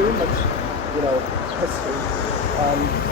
too much, history.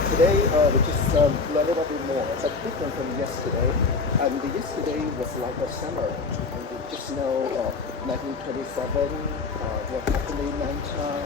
Today we just learn a little bit more. It's different from yesterday. And yesterday was like a summer. And we just know 1927, what happened in Nanchang,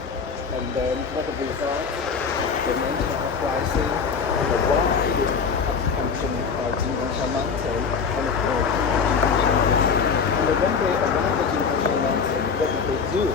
and then what the result of the Nanchang uprising, and the why we have to come to Jinggangshan Mountain, and of course Jinggangshan Mountain. And when they arrived at Jinggangshan Mountain, what did they do?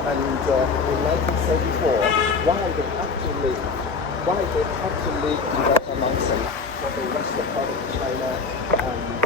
And in 1934, why they have to leave Jinggangshan Mountain for the western part of China and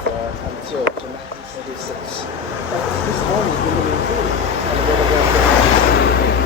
until 1936. But this morning in the museum, and we're going to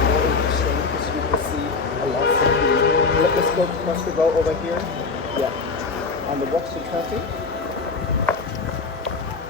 more interesting because you can see a lot of the. Let's go across the road over here. Yeah, and the walks to traffic.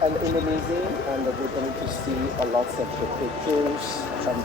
And in the museum, and we're going to see a lot of the pictures and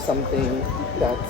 something that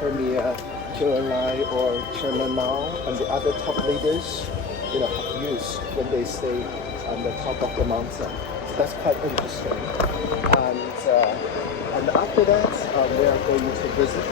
Premier Zhou Enlai or Chairman Mao and the other top leaders, have used when they stay on the top of the mountain. So that's quite interesting. And after that, we are going to visit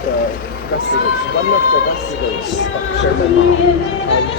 the residence, one of the residents of Chairman Mao,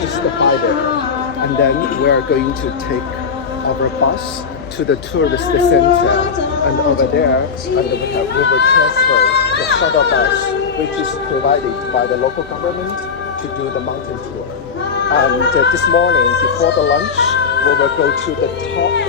just by there. And then we are going to take our bus to the tourist center, and over there, and we will transfer the shuttle bus, which is provided by the local government to do the mountain tour. And this morning, before the lunch, we will go to the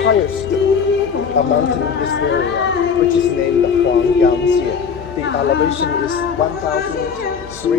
highest mountain in this area, which is named Jing. The elevation is 1,343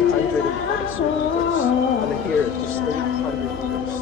meters, and here it's just 800 meters.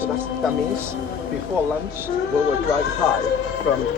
So that means before lunch, we will drive high from 8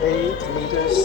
meters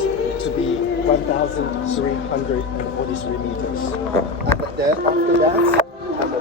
to be 1,343 meters. And then after that,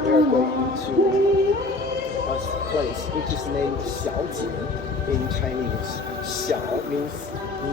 we are going to a place which is named Xiaojing in Chinese. Xiao means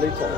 little,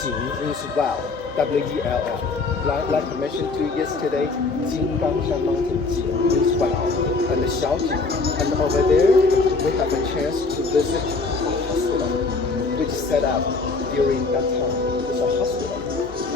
Jing means well, W-E-L-L. Like I mentioned to you yesterday, Jinggangshan Mountain, Jing means well, and Xiaojing. And over there, we have a chance to visit a hospital, which set up during that time. It's a hospital,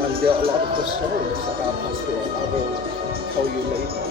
and there are a lot of the stories about hospital I will tell you later.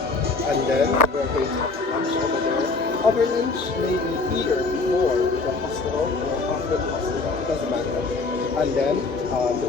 And then we're going to have lunch over there. Our lunch may be either before the hospital or after the hospital, it doesn't matter. And then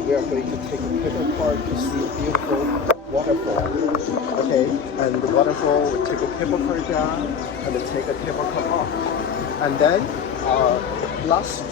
we are going to take a paper card to see a beautiful waterfall. Okay, and the waterfall, we take a paper card down and then take a paper card off. And then last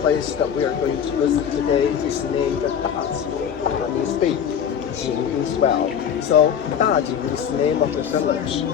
place that we are going to visit today is named Dajing. That means big. Jing means well. So Dajing is the name of the village.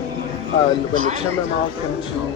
And when the Chairman Mao came to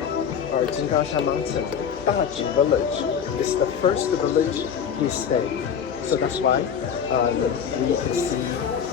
Jinggangshan Mountain, Dajing village is the first village he stayed. So that's why we can see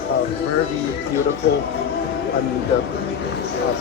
a very beautiful and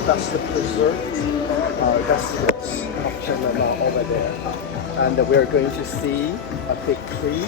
best preserved residence of Chairman Mao over there. And we are going to see a big tree,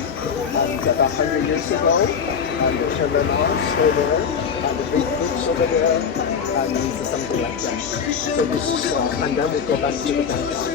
and about 100 years ago, and the Chairman Mao stayed there, and the big books over there, and something like that. So this is, and then we go back to the downtown.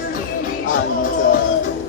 And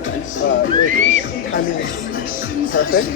if timing is perfect,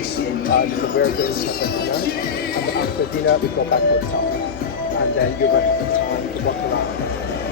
we're going to have a dinner, and after dinner we go back to the hotel. And then you will have the time to walk around.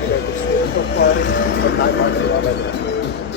There's the historical part, the night market over there.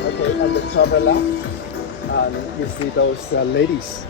Okay, and the top left, you see those ladies.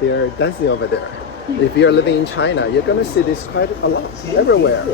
They're dancing over there. If you're living in China, you're gonna see this quite a lot, everywhere,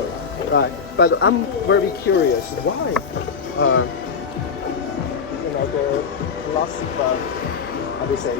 right? But I'm very curious, why? There are lots of, how do you say,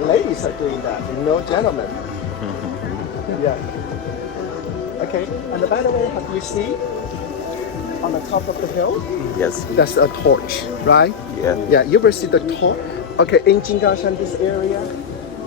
ladies are doing that, no gentlemen. Yeah. Okay, and by the way, have you seen on the top of the hill? Yes. That's a torch, right? Yeah. Yeah, you will see the torch. Okay, in Jinggangshan, this area,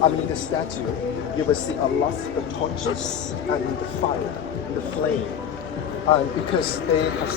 the statue, you will see a lot of the torches and the fire, the flame. And because they have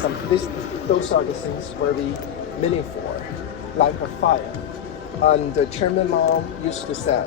those are the things very meaningful, like a fire. And Chairman Mao used to say,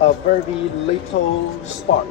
a very little spark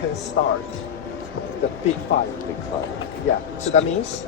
can start the big fire, big fire. Yeah, so that means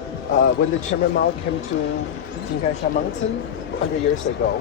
when the Chairman Mao came to Jinggangshan Mountain 100 years ago,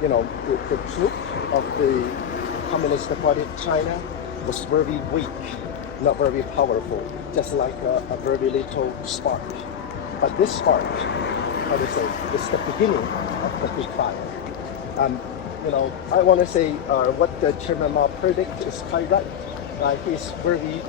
the troop of the Communist Party of China was very weak, not very powerful, just like a very little spark. But this spark, how to say, is the beginning of the big fire. I want to say what the Chairman Mao predict is quite right. He's very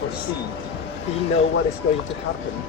foreseen. He know what is going to happen,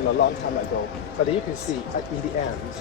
a long time ago. But you can see in the end,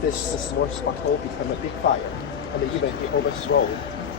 this small sparkle become a big fire, and even he overthrow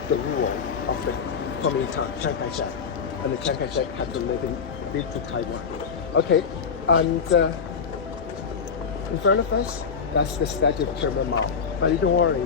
the rule of the Kuomintang, Chiang Kai-shek, and the Chiang Kai-shek had to live to Taiwan. Okay, and in front of us, that's the statue of Chairman Mao. But don't worry,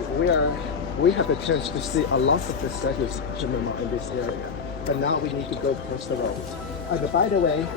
we have a chance to see a lot of the statues of Chairman Mao in this area. But now we need to go across the road. And by the way,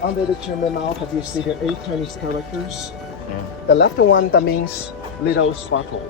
under the Chairman Mao, have you seen the 8 Chinese characters? The left one, that means little sparkle.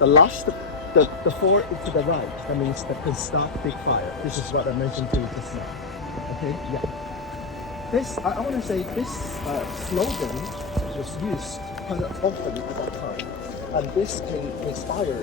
The last, the 4 to the right, that means the can start big fire. This is what I mentioned to you just now. Okay, yeah. This, I want to say, this slogan was used quite often at that time, and this can inspire,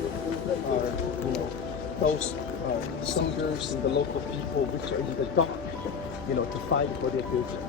those soldiers and the local people which are in the dark, to fight for their future.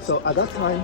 So at that time,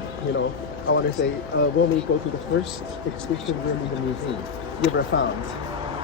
I want to say, when we go to the first exhibition room in the museum, you were found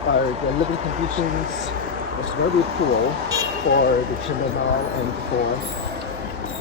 the living conditions was very poor for the Chairman Mao and for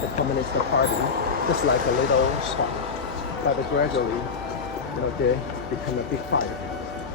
the Communist Party, just like a little spark. But gradually, they become a big fire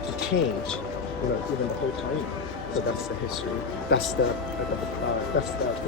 to change, even the whole China. So that's the history. That's the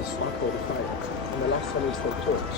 spark of the fire. And the last one is the torch.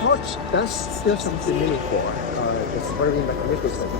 Torch, that's still something meaningful. It's very magnificent.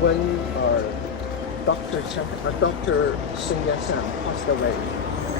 When Dr. Jinggangshan passed away,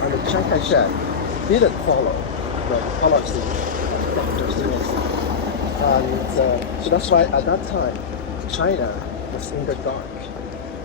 and the Chiang Kai-shek didn't follow the policy of Dr. Jinggangshan. And so that's why at that time, China was in the dark.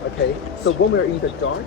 Okay, so when we're in the dark,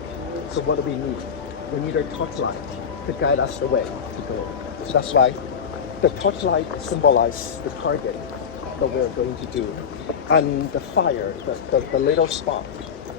so what do we need? We need a torchlight to guide us the way to go. So that's why the torchlight symbolizes the target that we're going to do. And the fire, the little spark,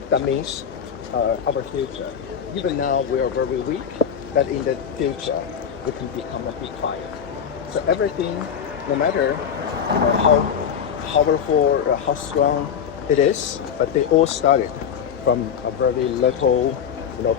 that means our future. Even now we are very weak, but in the future we can become a big fire. So everything, no matter how powerful or how strong it is, but they all started from a very little,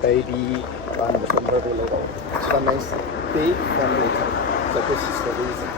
baby, and from very little. So that means big from little. So this is the reason.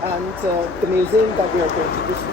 And the museum that we are going to visit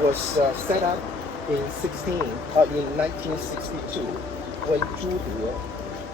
was set up in 1962 when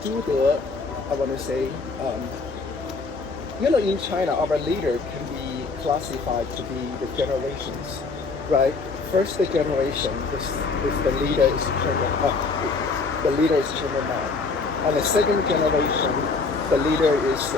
Zhu De, I want to say, in China, our leader can be classified to be the generations, right? First generation is the leader is Chairman Mao, and the second generation, the leader is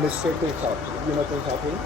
Mr. Deng Xiaoping,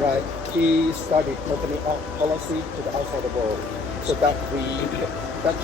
right? He started opening up policy to the outside world, so that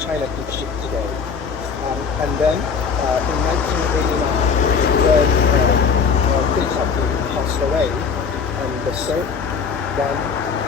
China could ship today. And then in 1989, when Deng Xiaoping passed away, and the third one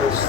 is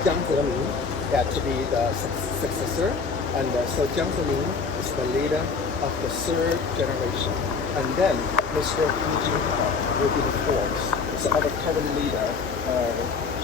Jiang Zemin had to be the successor, and so Jiang Zemin is the leader of the third generation. And then Mr. Hu Jintao will be the fourth. So our current leader,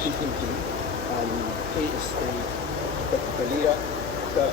Xi Jinping, he is the leader, the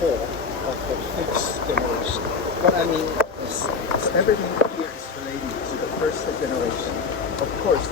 core of the fifth generation. What I mean is everything here is related to the first generation. Of course,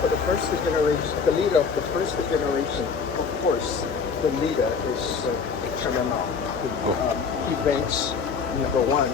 for the first generation, the leader of the first generation, of course, the leader is Chairman Mao. He ranks number 1,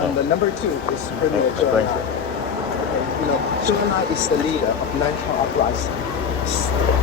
and the number 2 is Premier Zhou Enlai. Zhou Enlai is the leader of Nanchang Uprising,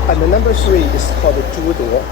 and the number 3 is called Zhu De.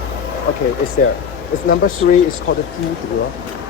Okay, it's there. It's number 3 is called Zhu De.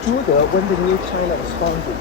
Zhu De, when the new China was founded,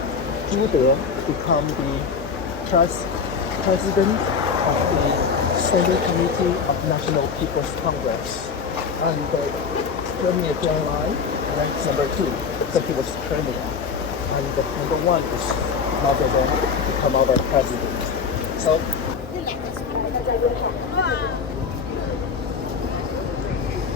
Zhu De become the president of the Standing Committee of National People's Congress, and Premier Zhou Enlai ranks number 2, so he was premier. And the number 1 is Mao Zedong become our president. So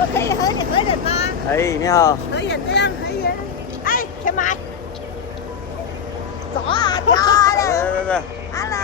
我可以和你合影吗？哎，你好。合影这样合影。哎，前麦。走啊，漂亮。来。Hello。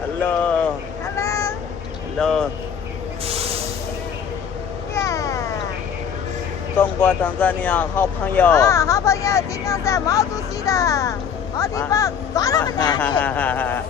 Hello。Hello。Hello。耶。中国tanzania尼亚好朋友。啊，好朋友，金刚山毛主席的好地方，抓他们俩去。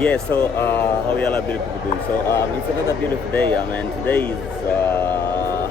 Yeah, so how are all beautiful people doing? So it's another beautiful day. I mean, today is it's a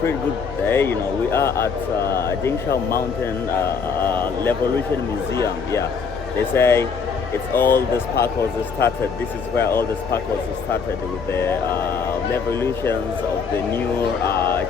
pretty good day. You know, we are at Jinggangshan Mountain Revolution Museum. Yeah, they say it's all the sparkles that started. This is where all the sparkles started with the revolutions of the new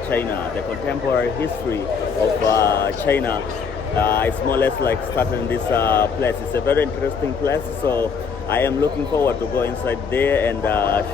China, the contemporary history of China. It's more or less like starting this place. It's a very interesting place. So I am looking forward to go inside there and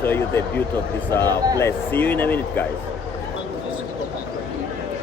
show you the beauty of this place. See you in a minute, guys.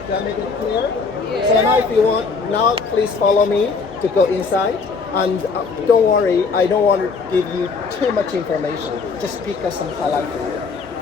Did I make it clear? Yeah. So now if you want, now please follow me to go inside. And don't worry, I don't want to give you too much information. Just pick up some highlights.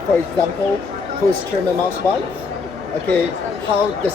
For example, who's Chairman Mao's wife? Okay, how does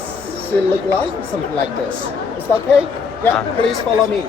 she look like? Something like this. Is that okay? Yeah, please follow me.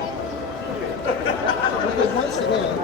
Okay, once again,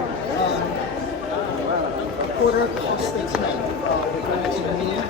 quarter past 10, we're going to meet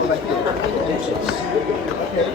over here, the entrance. Okay,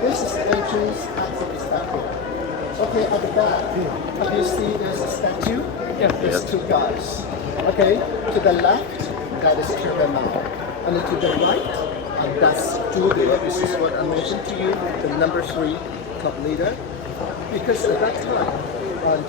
this is the entrance exit the statue. Okay, at the back, have you seen there's a statue? Yeah. There's two guys. Okay, to the left, that is Chairman Mao. And to the right, that's Julia. This is what I mentioned to you, the number 3 club leader. Because at that time,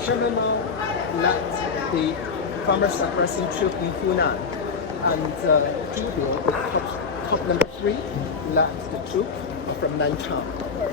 Chairman Mao led the farmers suppressing troop in Hunan. And Julia, the top number 3, led the troop from Nanchang.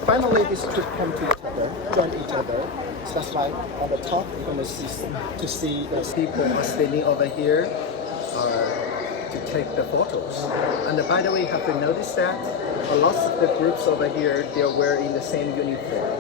Finally, these two come to each other, join each other. So that's why on the top you're going to see those people are standing over here to take the photos. And by the way, have you noticed that a lot of the groups over here, they're wearing the same uniform.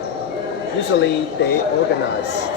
Usually they organized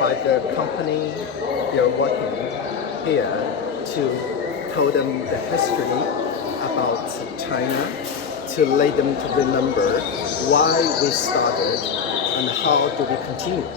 by the company they're working here to tell them the history about China, to let them to remember why we started and how do we continue.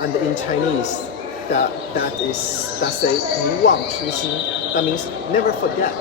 And in Chinese, that's a 不忘初心. That means never forget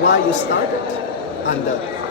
why you started, and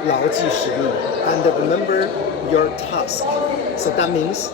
牢记使命, and remember your task. So that means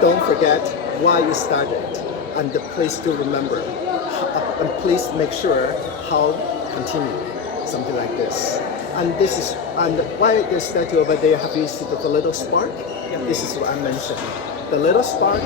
don't forget why you started, and please do remember, and please make sure how continue, something like this. And this is, and why the statue over there, have you seen the little spark? Yeah. This is what I mentioned. The little spark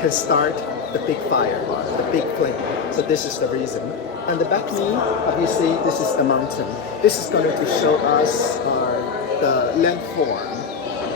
can start the big fire, the big flame. So this is the reason. And the back me, obviously, this is the mountain. This is going to show us the landform,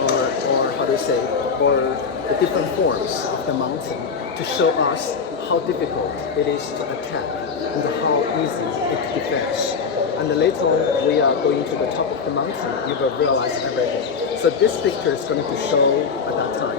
or how to say, or the different forms of the mountain, to show us how difficult it is to attack and how easy it defends. And later on, we are going to the top of the mountain, you will realize everything. So this picture is going to show at that time.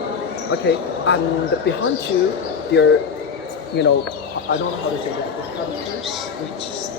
Okay, and behind you, there, you know, I don't know how to say that, the characters, which is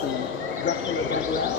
the regular diagram.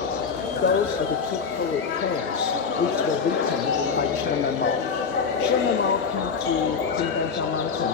Those are the two poems which were written by Chairman Mao. Chairman Mao came to Jinggangshan Mountain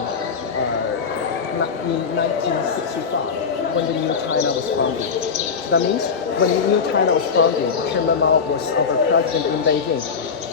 in 1965 when the new China was founded. That means when new China was founded, Chairman Mao was our president in Beijing.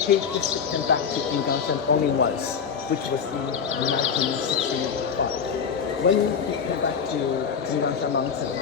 He just came back to Jinggangshan only once, which was in 1965. When he came back to Jinggangshan Mountain,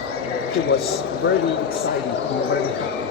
he was really excited and very happy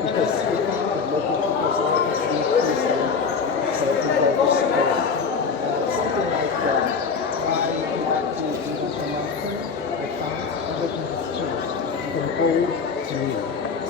because he thought the local people's lives increased a lot. So people were supporting. Something like that. I came back to Jinggangshan Mountain, I found everything has changed. You can go to me,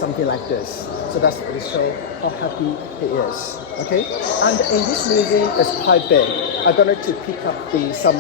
something something like this. So that's to show how happy he is. Okay, and in this museum is quite big. I'm going to pick up some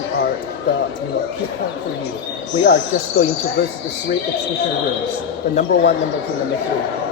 key point for you. We are just going to visit the 3 exhibition rooms. The number 1, number 2, number 3.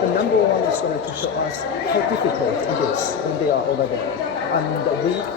The number 1 is going to show us how difficult it is when they are over there. And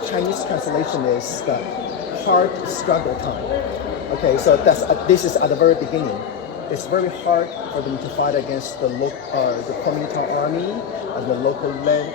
Chinese translation is the hard struggle time. Okay, so this is at the very beginning. It's very hard for them to fight against the Kuomintang army and the local land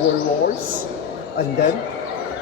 warlords. And then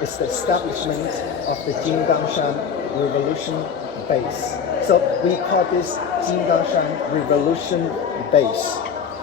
it's the establishment of the Jinggangshan Revolution Base. So we call this Jinggangshan Revolution Base.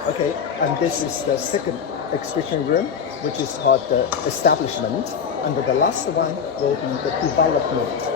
Okay, and this is the 2nd exhibition room, which is called the establishment. And the last one will be the development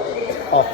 of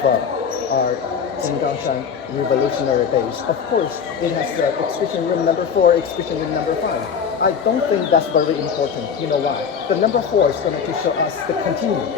our Jinggangshan Revolutionary Base. Of course, it has the exhibition room number 4, exhibition room number 5. I don't think that's very important. You know why? The number 4 is going to show us the continuum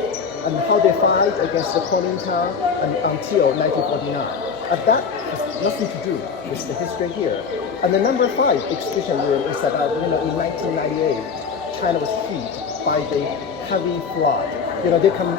and how they fight against the Kuomintang and until 1949. And that has nothing to do with the history here. And the number 5 exhibition room is about, in 1998, China was hit by the heavy flood. They come,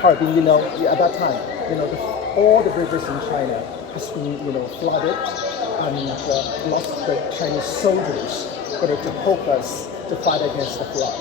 Harbin, at that time, all the rivers in China has been, flooded and lost the Chinese soldiers to help us to fight against the flood.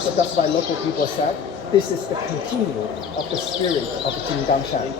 So that's why local people said this is the continuum of the spirit of Jinggangshan.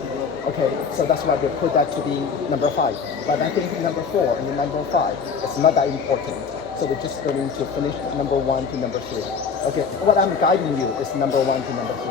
Okay, so that's why we put that to be number 5. But I think number 4 and number 5 is not that important. So we're just going to finish number 1 to number 3. Okay, what I'm guiding you is number 1 to number 3.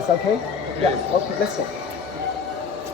Is that okay? Yeah. Okay, let's go.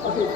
Okay.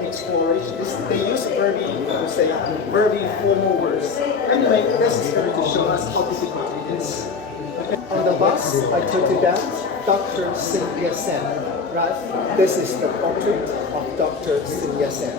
Exploration. They use very formal words. Anyway, this is going to show us how difficult it is. Okay. On the bus, I took you down Dr. Sun Yat-sen. Right? This is the portrait of Dr. Sun Yat-sen.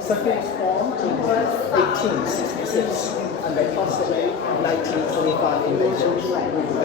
So he was born in 1866 and then passed away in 1925 in Beijing.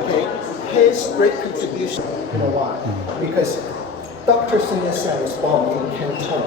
Okay. His great contribution, you know why? Because Dr. Sun Yat-sen was born in Canton,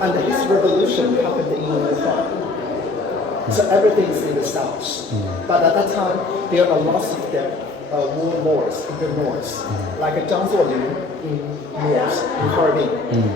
and his revolution happened in Wuhan. So everything is in the south. But at that time, there are lots of their warlords in the north, like Zhang Zuolin in north, in Harbin,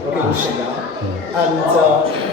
okay, in Shenyang, and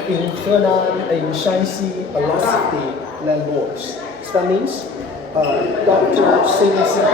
in Henan, in Shanxi, a lot of the landlords. So that means Dr. Sun Yat-sen,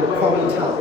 the Kuomintang,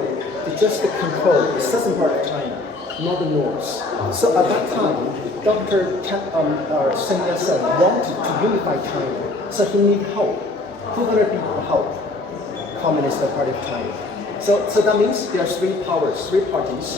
they just control the southern part of China, not the north. So at that time, Dr. Sun Yat-sen wanted to unify China, so he needed help. 200 people help Communist Party of China. So that means there are 3 powers, 3 parties.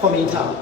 Kuomintang,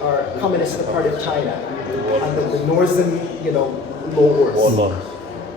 or Communist Party of China, and then the northern, lords.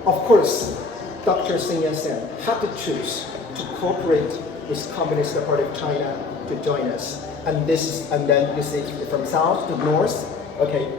Of course, Dr. Sun Yat-sen had to choose to cooperate with Communist Party of China to join us. And then you see from south to north. Okay,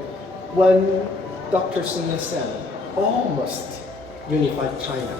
when Dr. Sun Yat-sen almost unified China,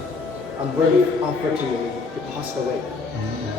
and very unfortunately he passed away.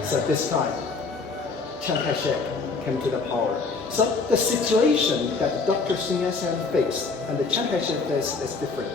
So this time, Chiang Kai-shek came to the power. So the situation that Dr. Sun Yat-sen faced and the Chiang Kai-shek faced is different.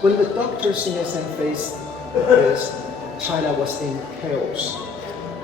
When the Dr. Sun Yat-sen faced is China was in chaos,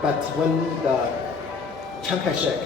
but when the Chiang Kai-shek,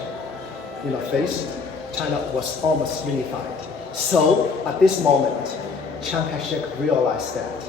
faced, China was almost unified. So at this moment, Chiang Kai-shek realized that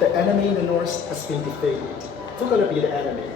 the enemy in the north has been defeated. Who's going to be the enemy?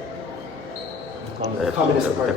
The Communist Party.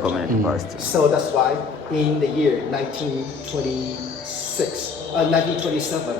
So that's why in the year 1927,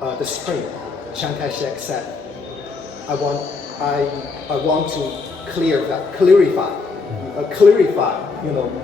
the spring, Chiang Kai-shek said, I want to clarify,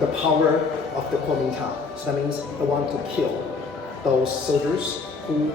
the power of the Kuomintang. So that means they want to kill those soldiers who,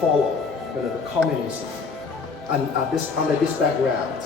follow the communism. And under this background,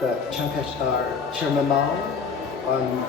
the Chairman Mao and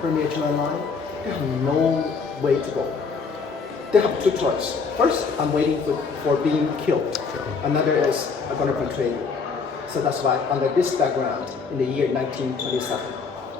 Premier Chairman Mao, they have no way to go. They have 2 choices. First, I'm waiting for being killed. Another is, I'm going to betray you. So that's why under this background, in the year 1927,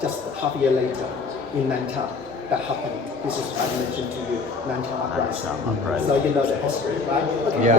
just half a year later, in Nantan, that happened. This is I mentioned to you, Longtang uprising. Longtang uprising. So you know the history, right? Okay, Yeah.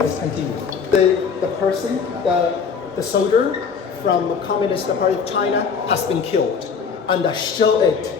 let's continue. The person, the soldier from the Communist Party of China has been killed, and show it,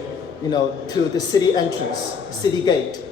to the city entrance, city gate,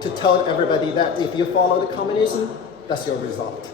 to tell everybody that if you follow the communism, that's your result.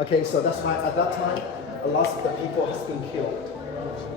Okay, so that's why at that time, a lot of the people has been killed.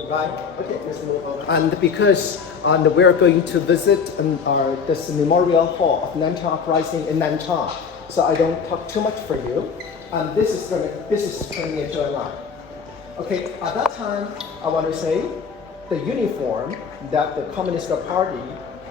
Right? Okay, let's move on. And because we're going to visit this memorial hall of Longtang uprising in Nanchang, so I don't talk too much for you. And this is Premier Zhou Enlai. Okay, at that time, I want to say the uniform that the Communist Party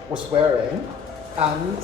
was wearing and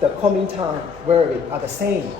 the Kuomintang wearing are the same.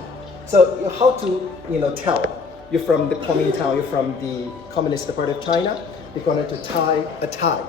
So how to tell you're from the Kuomintang, you're from the Communist Party of China? They're going to tie a tie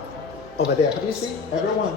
over there. Have you seen everyone?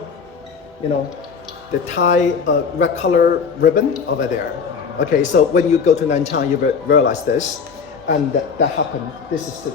The tie red color ribbon over there. Okay, so when you go to Nanchang, you realize this, and that happened. This is the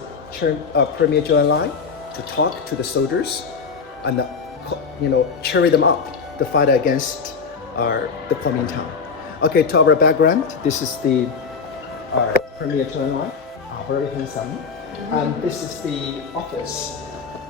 Premier Zhou Enlai to talk to the soldiers and cheer them up to fight against the Kuomintang. Okay, to our background, this is our Premier Zhou Enlai, very handsome, and this is the office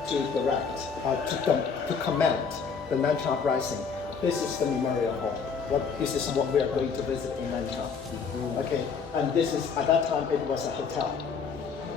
to direct, to command the Longtang uprising. This is the memorial hall. This is what we are going to visit in Nanchang. Okay, and this is, at that time, it was a hotel.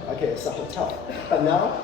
Okay, it's a hotel. But now,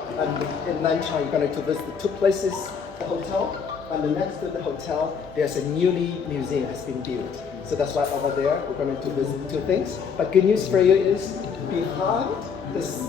in Nanchang, you're going to visit the two places, the hotel, and next to the hotel, there's a newly museum has been built. So that's why over there, we're going to visit two things. But good news for you is, behind this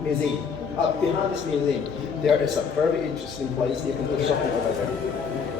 museum, there is a very interesting place. You can do shopping over there.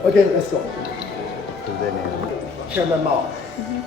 Okay, let's go. Chairman Mao.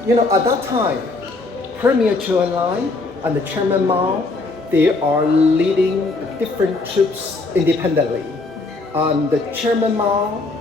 At that time, Premier Zhou Enlai and the Chairman Mao, they are leading different troops independently. And the Chairman Mao,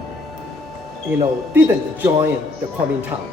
didn't join the Kuomintang.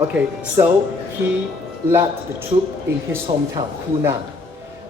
Okay, so he led the troop in his hometown, Hunan.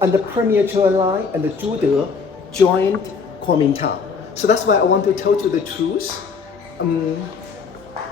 And the Premier Zhou Enlai and the Zhu De joined Kuomintang. So that's why I want to tell you the truth.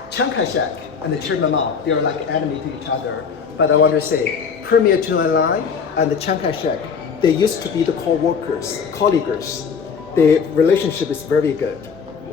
Chiang Kai-shek and the Chairman Mao, they are like enemy to each other. But I want to say, Premier Zhou Enlai and the Chiang Kai-shek, they used to be the colleagues. The relationship is very good.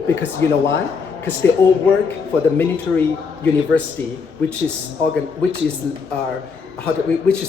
Because you know why? Because they all work for the military university, which is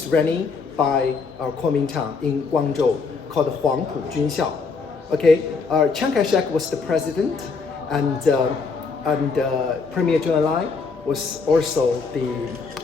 running by our Kuomintang in Guangzhou, called Huangpu Junxiao. Okay, Chiang Kai-shek was the president, and Premier Zhou Enlai was also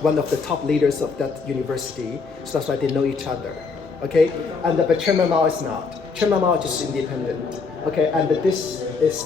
one of the top leaders of that university. So that's why they know each other. Okay, and but Chairman Mao is not. Chairman Mao is just independent. Okay, and this is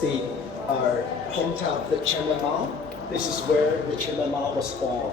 our hometown of the Chairman Mao. This is where the Chairman Mao was born.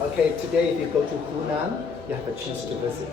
Okay, today if you go to Hunan, you have a chance to visit.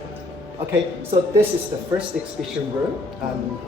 Okay, so this is the first exhibition room, and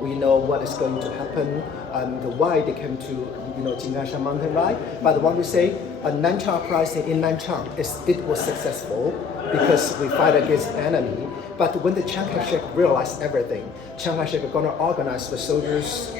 we know what is going to happen and why they came to Jinggangshan Mountain, right? But I want to say, Longtang uprising in Nanchang, it was successful because we fight against the enemy. But when the Chiang Kai-shek realized everything, Chiang Kai-shek is going to organize the soldiers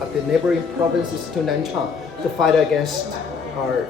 of the neighboring provinces to Nanchang to fight against our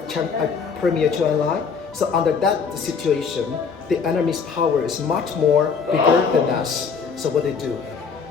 Premier Zhou Enlai. So under that situation, the enemy's power is much more bigger than us. So what they do,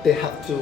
they have to,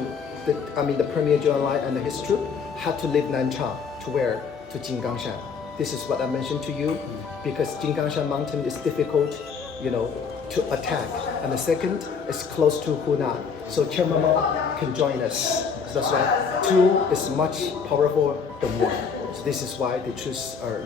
the Premier Zhou Enlai and his troop had to leave Nanchang to where? To Jinggangshan. This is what I mentioned to you, because Jinggangshan Mountain is difficult, to attack. And the second is close to Hunan. So Chairman Mao can join us. So that's why two is much powerful than one. So this is why they choose our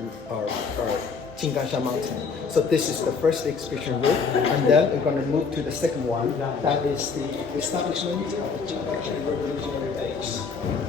Jinggangshan Mountain. So this is the first exhibition room, and then we're going to move to the second one. That is the establishment of the Jinggangshan Revolutionary Days.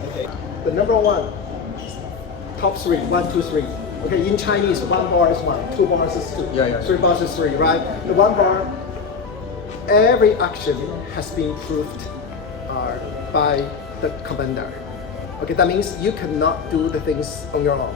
Okay, the number one, top three, 1, 2, 3. Okay, in Chinese, 1 bar is 1, 2 bars is 2, 3 bars is 3, right? The 1 bar, every action has been proved by the commander. Okay, that means you cannot do the things on your own,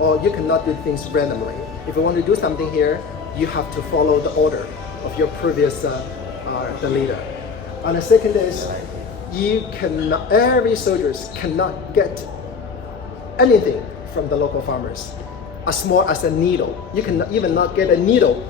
or you cannot do things randomly. If you want to do something here, you have to follow the order of your previous the leader. And the second is, every soldiers cannot get anything from the local farmers, as small as a needle. You can even not get a needle,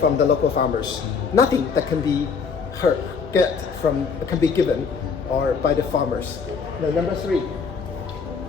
from the local farmers. Nothing that can be can be given or by the farmers. Now, number 3,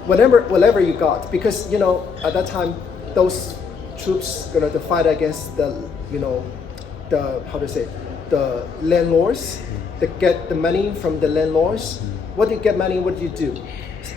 whatever you got, because at that time those troops going to fight against the the landlords. They get the money from the landlords. What do you get money? What do you do?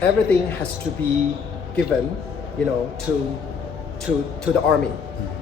Everything has to be given, to the army.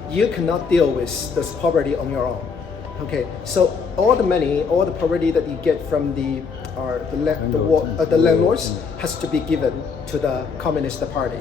You cannot deal with this poverty on your own. Okay, so all the money, all the poverty that you get from the landlords has to be given to the Communist Party.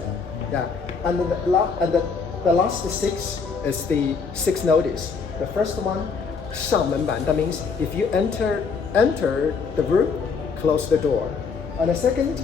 Yeah, and the last 6 is the 6 notice. The first one, 上门板, that means if you enter the room, close the door. And the second,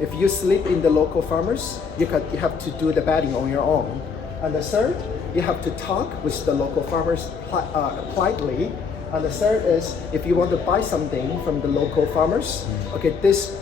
if you sleep in the local farmers, you have to do the bedding on your own. And the third, you have to talk with the local farmers politely. And the third is, if you want to buy something from the local farmers, okay, this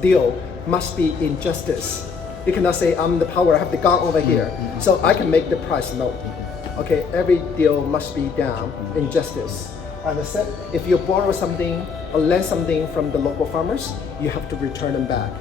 deal must be in justice. You cannot say, I'm the power, I have the gun over here, so I can make the price. No. Okay, every deal must be done in justice. And if you borrow something or lend something from the local farmers, you have to return them back.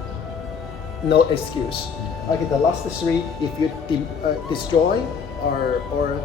No excuse. Okay, the last 3, if you destroy or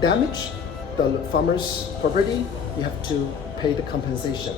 damage the farmers' property, you have to pay the compensation.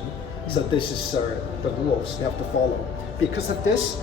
So this is the rules you have to follow. Because of this,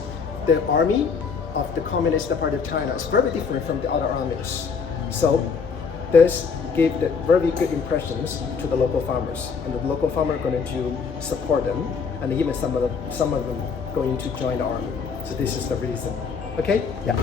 the army of the Communist Party of China is very different from the other armies. So this gave the very good impressions to the local farmers, and the local farmers are going to support them, and even some of them going to join the army. So this is the reason. Okay? Yeah.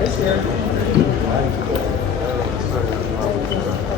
Yes, here.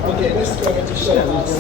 Okay, this is going to show us.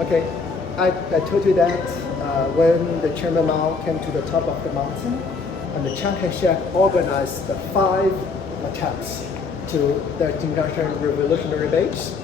Okay, I told you that when the Chairman Mao came to the top of the mountain, and the Chiang Kai-shek organized the 5 attacks to the Jinggangshan revolutionary base.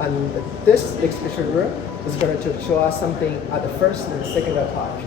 And this exhibition room is going to show us something at the first and second attack.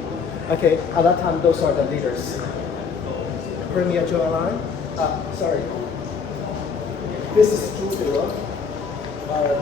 Okay, at that time, those are the leaders. Premier Zhou Enlai, sorry. This is Zhu De,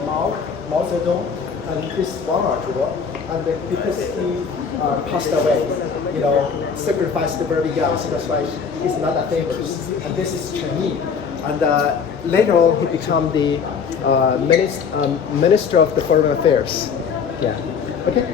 Mao Zedong, and this is Wang Arzhuo. And because he passed away, sacrificed very young, so that's why he's not that famous. And this is Chen Yi. And later on, he became the Minister of the Foreign Affairs. Yeah. Okay.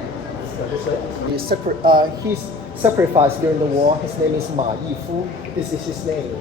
He's sacrificed during the war. His name is Ma Yifu. This is his name.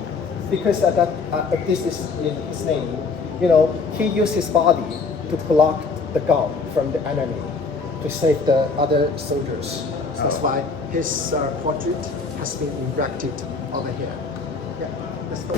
Because this is his name. He used his body to block the gun from the enemy, to save the other soldiers. So that's why his portrait has been erected over here. Yeah. Let's go.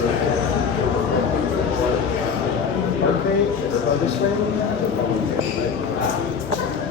Okay, let's go this way.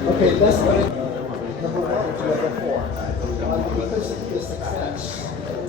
Okay, let's go number 1 to number 4. Because of the success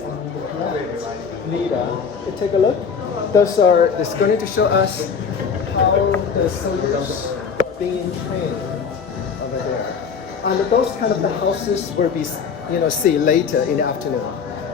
of the leader, take a look. It's going to show us how the soldiers are being trained over there. And those kind of the houses will be, see later in the afternoon.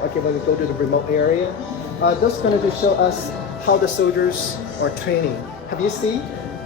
Okay, when we go to the remote area, that's going to show us how the soldiers are training. Have you seen?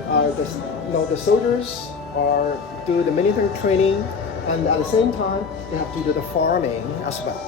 The soldiers are do the military training, and at the same time they have to do the farming as well.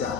Yeah.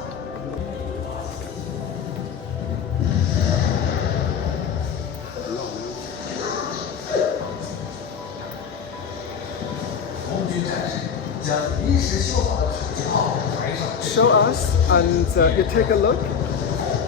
Show us, and you take a look.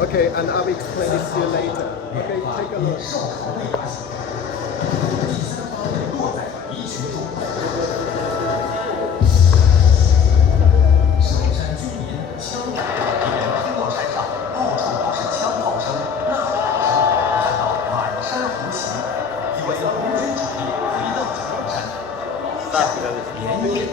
Okay, and I will explain this to you later. Okay, take a look.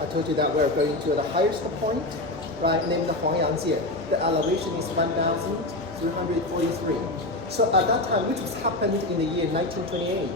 I told you that we're going to the highest point, right, named the Huangyang. The elevation is 1,343. So at that time, which was happened in the year 1928,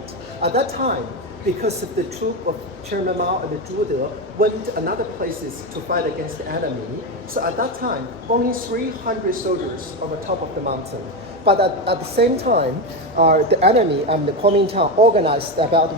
at that time, because of the troop of Chairman Mao and the Zhuge went to another places to fight against the enemy. So at that time, only 300 soldiers on the top of the mountain. But at the same time, the enemy and the Kuomintang organized about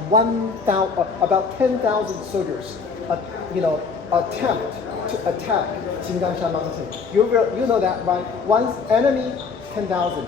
10,000 soldiers, attempt to attack Jinggangshan Mountain. You know that, right? One enemy, 10,000.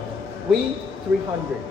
We, 300.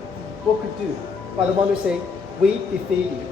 What could do? But I want to say, we defeated,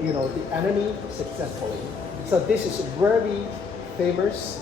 the enemy successfully. So this is very famous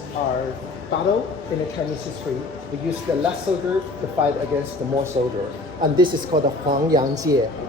battle in the Chinese history. We use the less soldier to fight against the more soldier. And this is called the Huangyang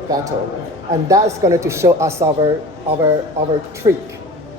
battle. And that's going to show us our trick.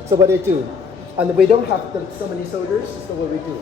So what they do. And we don't have so many soldiers, so what we do.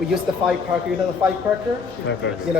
We use the firecracker. You know the firecracker?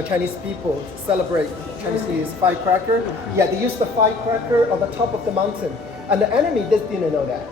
Chinese people celebrate Chinese New Year's firecracker. Yeah, they use the firecracker on the top of the mountain. And the enemy didn't know that.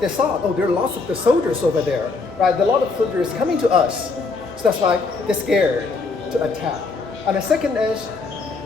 They saw, there are lots of the soldiers over there, right? A lot of soldiers coming to us. So that's why they're scared to attack. And the second is,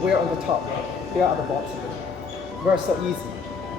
we're on the top. They're at the bottom. We're so easy.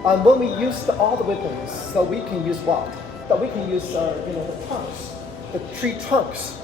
And when we use all the weapons, so we can use what? That we can use, the trunks. The tree trunks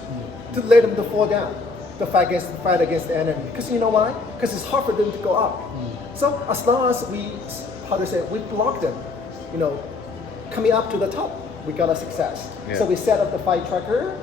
to let them to fall down to fight against the enemy. Because you know why? Because it's hard for them to go up. So as long as we block them, coming up to the top, we got a success. Yeah. So we set up the firecracker,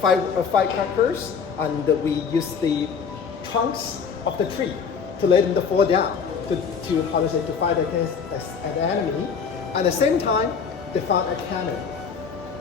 firecrackers, and we use the trunks of the tree to let them to fall down to fight against an enemy. At the same time, they found a cannon.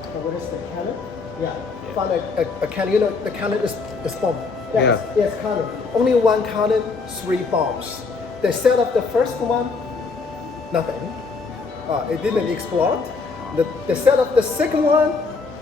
What is the cannon? Yeah, found a cannon. The cannon is bomb. Yes, cannon. Only one cannon, 3 bombs. They set up the first one, nothing. It didn't explode. They set up the second one,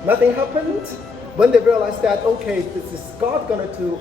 nothing happened. When they realized that, this is God going to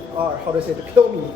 kill me.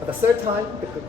At the third time,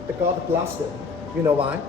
the God blasted them. You know why?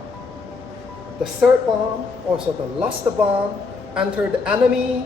The third bomb, also the last bomb, entered the enemy,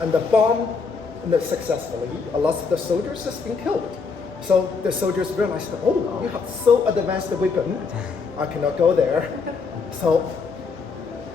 and the bomb successfully. A lot of the soldiers has been killed. So the soldiers realized, you have so advanced a weapon, I cannot go there. So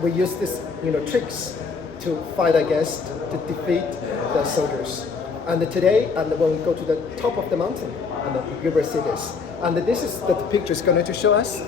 we use this, tricks to fight against, to defeat the soldiers. And today, and when we go to the top of the mountain, and you will see this. And this is the picture is going to show us.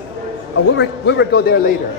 We will go there later.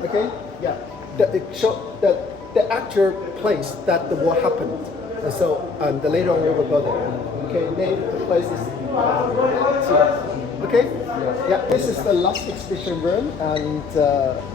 Okay? Yeah. The actual place that the war happened. And so, later on we will go there. Okay, name the place is. Okay? Yeah, this is the last exhibition room, and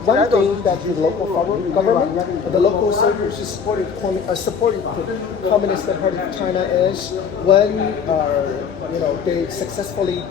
one thing that the local government, the local soldiers supported the Communist Party of China is when they successfully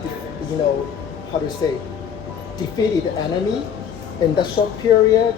defeated the enemy in that short period,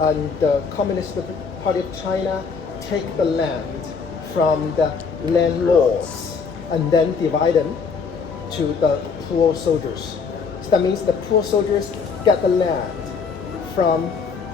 and the Communist Party of China take the land from the landlords and then divide them to the poor soldiers. So that means the poor soldiers get the land from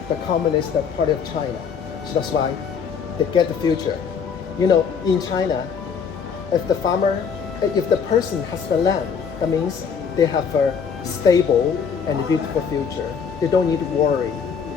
the Communist Party of China. So that's why they get the future. In China, if the person has the land, that means they have a stable and beautiful future. They don't need to worry.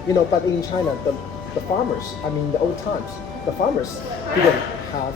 But in China, the farmers, the old times, the farmers didn't have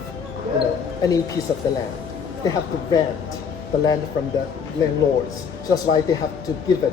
any piece of the land. They have to rent the land from the landlords. So that's why they have to give a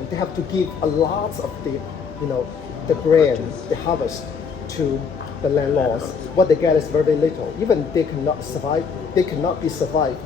lot of the grain, the harvest to the landlords. What they get is very little. Even they cannot be survived,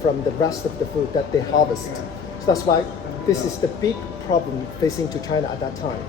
from the rest of the food that they harvest. So that's why this is the big problem facing to China at that time.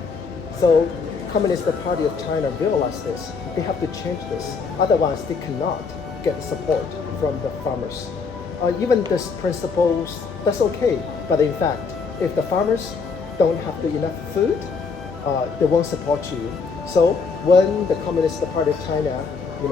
So Communist Party of China realized this. They have to change this. Otherwise, they cannot get support from the farmers. Even these principles, that's okay. But in fact, if the farmers don't have enough food, they won't support you. So when the Communist Party of China,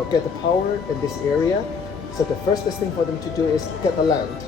get the power in this area, so the first thing for them to do is get the land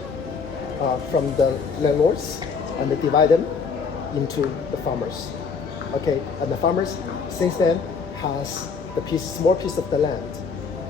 from the landlords and they divide them into the farmers. Okay, and the farmers since then has the small piece of the land.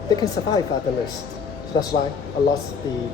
They can survive at the least. So that's why a lot of the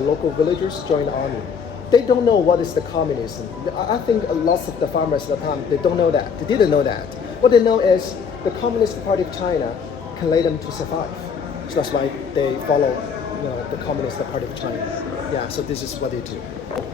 local villagers join the army. They don't know what is the communism. I think a lot of the farmers at the time, they don't know that. They didn't know that. What they know is the Communist Party of China can let them to survive. So that's why they follow, the Communist Party of China. Yeah, so this is what they do,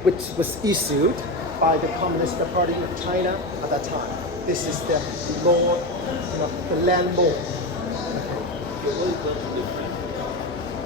which was issued by the Communist Party of China at that time. This is the law, the land law.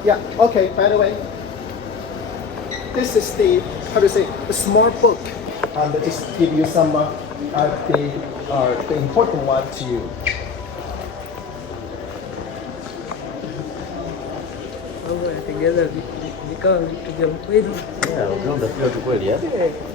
Yeah, okay, by the way, this is the smart book. And just give you some the important one to you.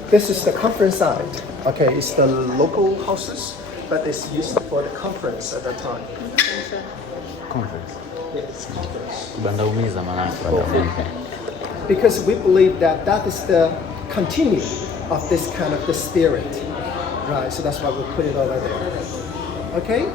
This is the conference side. Okay, it's the local houses, but it's used for the conference at that time. Conference. Yes, conference. Bandaumiza manake. Because we believe that is the continue of this kind of the spirit, right? So that's why we put it over there. Okay?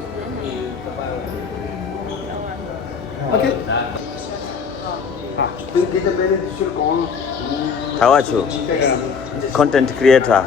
Okay. Tawacho, content creator.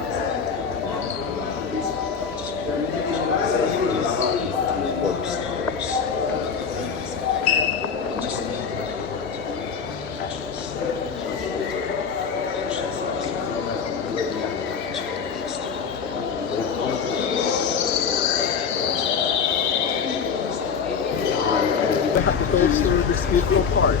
We have to go through this beautiful park.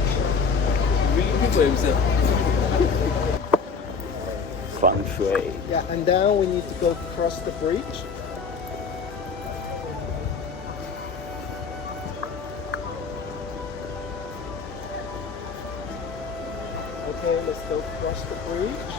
Feng Shui. Yeah, and then we need to go across the bridge. Okay, let's go across the bridge.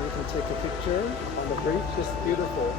We can take a picture on the bridge. It's beautiful.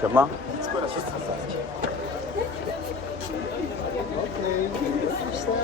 Shema? Okay, what's that?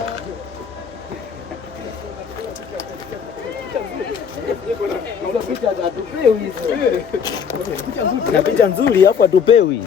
Na picha nzuri hapo atupewi.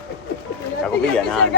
Nakupiga nani?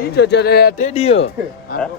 Hicho cha Teddy hiyo.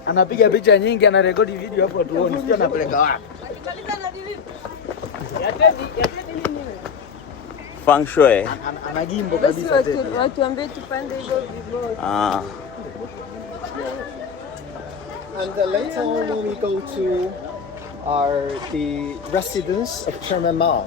Anapiga picha nyingi, anarekodi video hapo tuone. Sio anapeleka wapi. Feng Shui. Ana jimbo kabisa Teddy. Watu ambao tupande hivyo viboko. Ah. And later on when we go to the residence of Chairman Mao.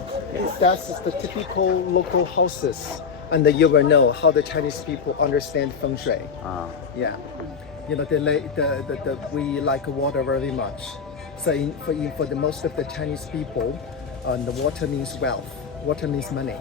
That's the typical local houses. And then you will know how the Chinese people understand feng shui. Yeah. We like water very much. So for the most of the Chinese people, the water means wealth. Water means money.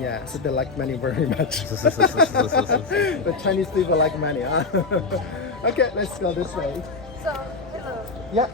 Yeah, so they like money very much. The Chinese people like money, huh? Okay, let's go this way. So, hello. Yeah.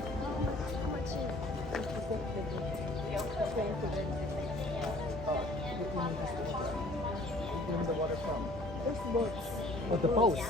The water from? There's boats. Oh, the boats?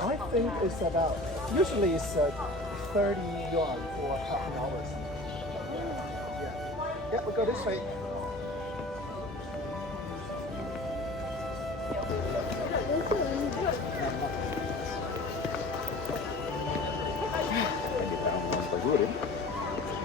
I think it's about, usually it's 30 yuan for half an hour. Yeah, we go this way.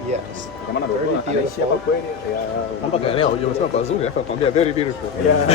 Yes. Very beautiful. Very beautiful. Yeah.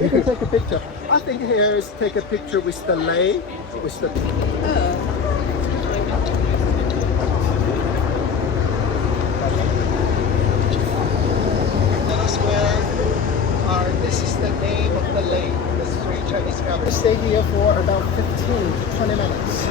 You can take a picture. I think here is take a picture with the lake, with the. This is the name of the lake. This is three Chinese families. Stay here for about 15 to 20 minutes.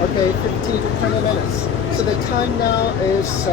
Okay, 15 to 20 minutes. So the time now is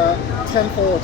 10:40.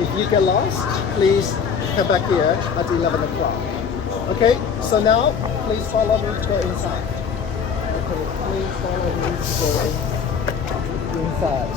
If you get lost, please come back here at 11 o'clock. Okay, so now please follow me to go inside. Okay, please follow me to go inside.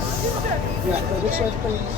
Yeah, so this way please.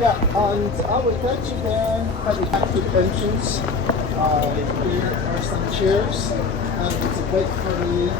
Yeah, and I will get you there at the active entrance. Here are some chairs, and it's a wait for me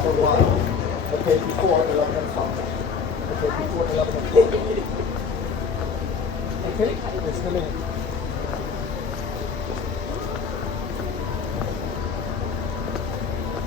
for a while. Okay, before 11 o'clock. Okay, before 11 o'clock. Okay, let's come in.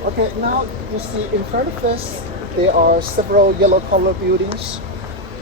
Okay, now you see in front of us, there are several yellow color buildings.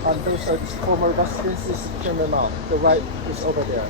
And those are former residences of German Mao. The right is over there.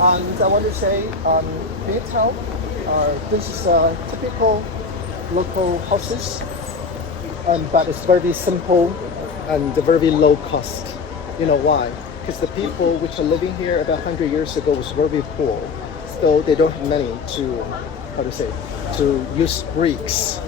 And I want to say, can you tell? This is typical local houses, but it's very simple and very low cost. You know why? Because the people which are living here about 100 years ago was very poor. So they don't have money to, to use bricks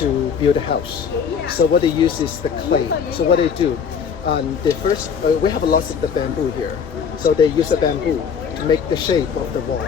to build a house. So what they use is the clay. So what they do, they first, we have lots of the bamboo here. So they use the bamboo to make the shape of the wall.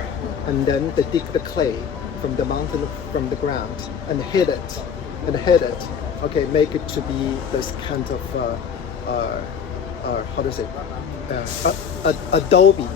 And then they dig the clay from the mountain, from the ground, and hit it, okay, make it to be this kind of, adobe,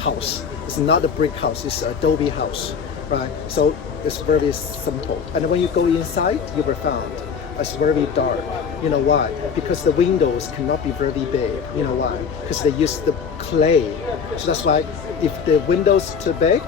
house. It's not a brick house, it's an adobe house, right? So it's very simple. And when you go inside, you will find it's very dark. You know why? Because the windows cannot be very big. You know why? Because they use the clay. So that's why if the windows too big,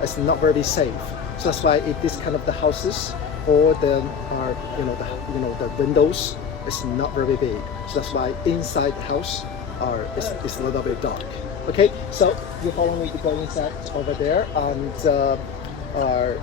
it's not very safe. So that's why if this kind of the houses or the the windows is not very big. So that's why inside the house is a little bit dark. Okay, so you follow me to go inside over there, and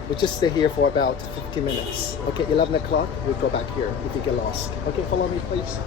we'll just stay here for about 15 minutes. Okay, 11 o'clock, we'll go back here if you get lost. Okay, follow me, please.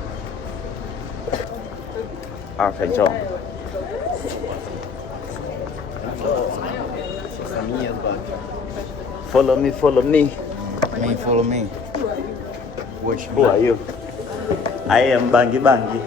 2分钟。 Follow me, follow me. Follow me. Watch Who are you? I am Bangi Bangi.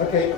Okay,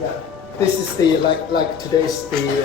yeah. This is the like today's the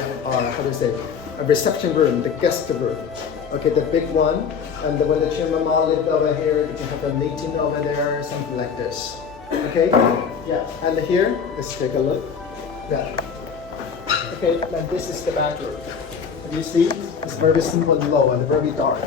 a reception room, the guest room. Okay, the big one. And when the Chairman Mao lived over here, you can have a meeting over there, something like this. Okay, yeah. And here, let's take a look. Yeah. Okay, and this is the bathroom. You see, it's very simple and low and very dark.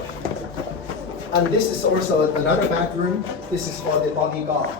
And this is also another bathroom. This is for the bodyguard.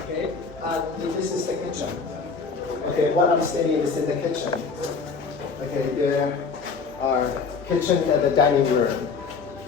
Okay, and this is the kitchen. Okay, what I'm standing is in the kitchen. Okay, there are kitchen and the dining room.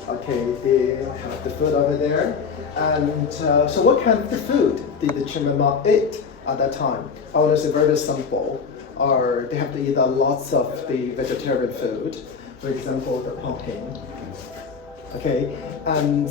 Okay, they have the food over there. And so what kind of the food did the Chairman Mao eat at that time? I would say very simple. Or they have to eat lots of the vegetarian food. For example, the pumpkin. Okay, and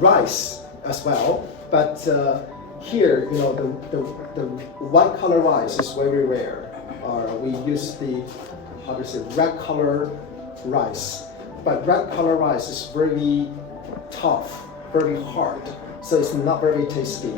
rice as well. But here, the white color rice is very rare. We use the red color rice. But red color rice is very tough, very hard. So it's not very tasty.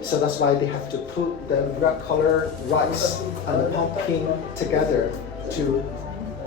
So that's why they have to put the red color rice and the pumpkin together to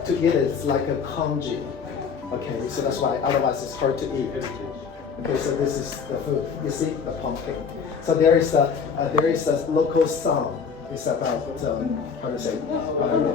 eat it. It's like a congee. Okay, so that's why otherwise it's hard to eat. Okay, so this is the food. You see the pumpkin. So there is a local song. It's about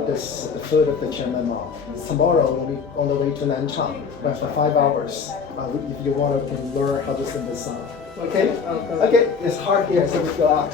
this the food of the Chairman Mao. Tomorrow we'll be on the way to Nanchang, but for 5 hours. If you want to learn how to sing the song. Okay? Okay, it's hard here, so we go out.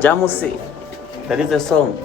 Jamusi. That is the song.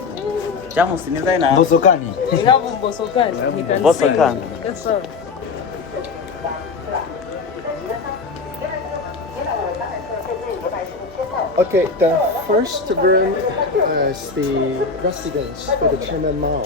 Jamusi ni zaina. Bosokani. We have Bosokani. He can Bosokani. sing. Yes, sir. Okay, the first room is the residence for the Chairman Mao.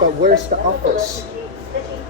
But where's the office?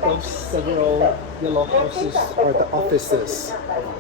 Those several yellow houses are the offices.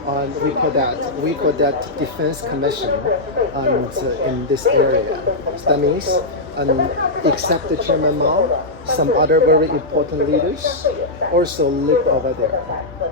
And we call that Defense Commission in this area. So that means, except the Chairman Mao, some other very important leaders also live over there.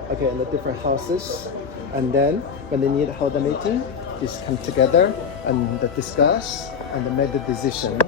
Okay, in the different houses. And then when they need to hold a meeting, just come together and discuss and make the decision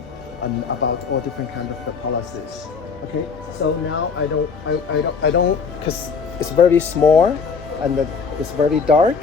about all different kind of the policies. Okay, so now I don't, because it's very small and it's very dark.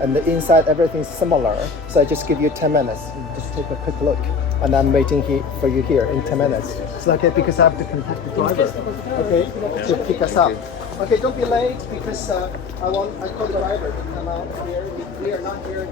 and the inside everything's similar. So I just give you 10 minutes. Just take a quick look, and I'm waiting for you here in 10 minutes. It's okay because I have to contact the driver. Okay, to pick us up. Okay, don't be late because I call the driver to come out here. We are not here.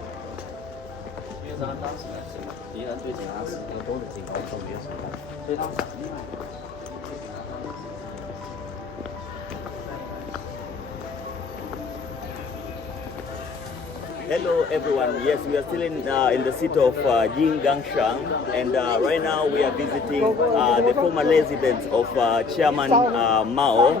Hello everyone, yes, we are still in the city of Jinggangshan, and right now we are visiting the former residence of Chairman Mao,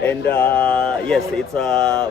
and yes, it's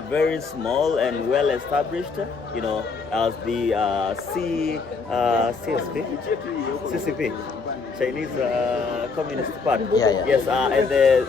very small and well established, you know, as the CCP, Chinese Communist Party. Yeah. Yes, and the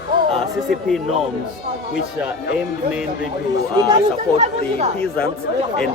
CCP norms, which aimed mainly to support the peasants and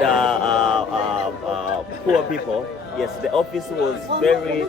poor people. Yes, the office was very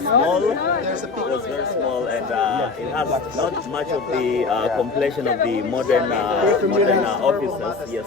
small. It was very small, and it has not much of the completion of the modern offices. Yes,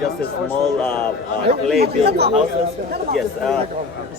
just a small clay-built houses. Yes,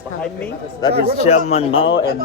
behind me, that is Chairman Mao and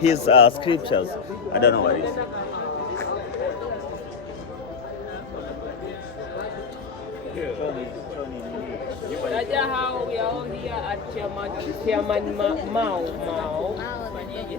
his scriptures. I don't know what it is. How we are all here at Chairman Mao.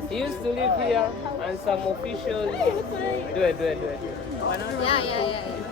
He used to live here, and some officials do it. Yeah.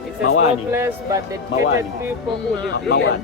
It's a small place, but the dedicated people who live here.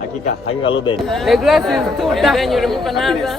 Hakika Loben. The glass is too dark. Then you remove another.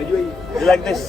You like this?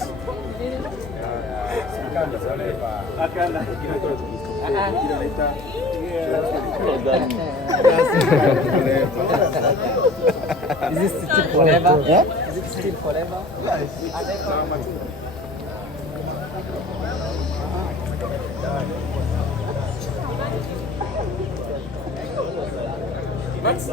Is this still forever? Yeah? Is it still forever?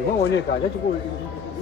iwaoneka chachikulu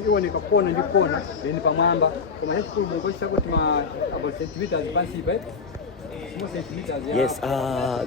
iwoneka kona ndi kona then pamwamba koma chachikulu mungochita kuti ma about centimeters pansipa small centimeters. Yes,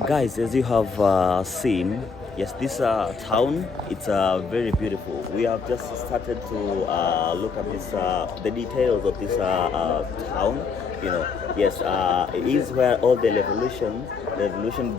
guys, as you have seen, yes, this town, it's very beautiful. We have just started to look at this the details of this town. You know, yes, it is where all the revolution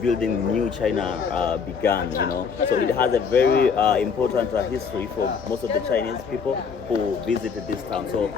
building new China began, you know. So it has a very important history for most of the Chinese people who visited this town. So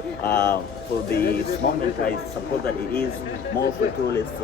for this moment, I suppose that it is more of a tourist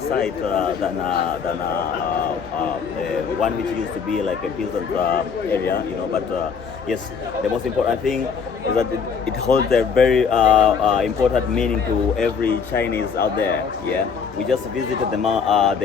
site than one which used to be like a peasant area, you know. But yes, the most important thing is that it holds a very important meaning to every Chinese out there. Yeah, we just visited the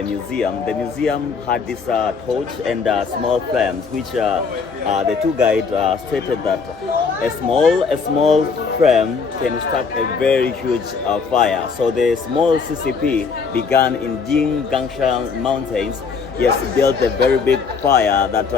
museum. The museum had this torch and small flames, which the tour guide stated that a small flame can start a very huge fire. So the small CCP began in Jinggangshan Mountains. Yes, built a very big fire that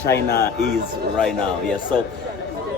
China is right now. Yes, so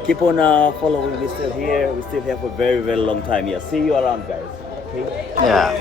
keep on following. We're still here for a very, very long time. Yeah, see you around, guys. Okay? Yeah.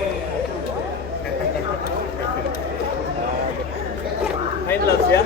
Time lapse, yeah?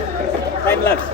Time lapse.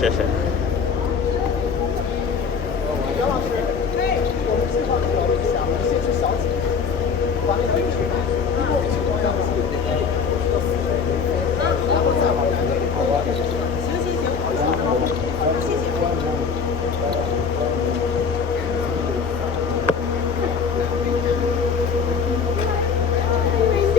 谢谢。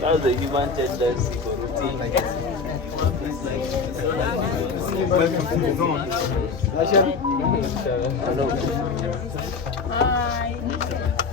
How's the human tendency for routine?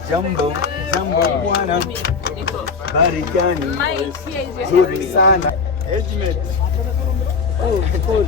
Jambo, jambo bwana. Barikani. Nzuri sana. Edmund. Oh, cool.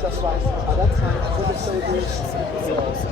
That's why at that time, for the soldiers,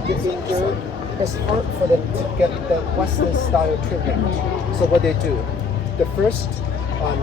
get injured, it's hard for them to get the Western style treatment. So what they do, the first,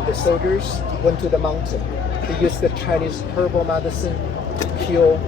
the soldiers went to the mountain. They used the Chinese herbal medicine to cure,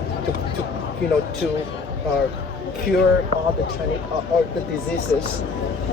cure all the Chinese all the diseases.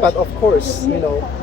But of course,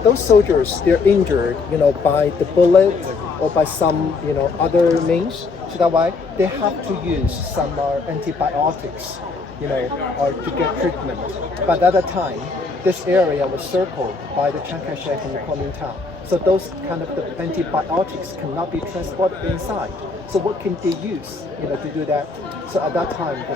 those soldiers, they're injured, by the bullet or by some, other means. So that's why they have to use some antibiotics, or to get treatment. But at that time, this area was circled by the Jinggangshan and the Kuomintang. So those kind of the antibiotics cannot be transported inside. So what can they use, to do that? So at that time, the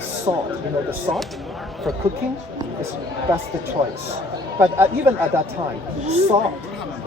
salt, the salt for cooking is that's the choice. But even at that time, salt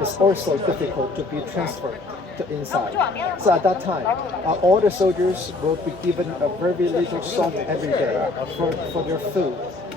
is also difficult to be transferred to inside. So at that time, all the soldiers will be given a very little salt every day for their food.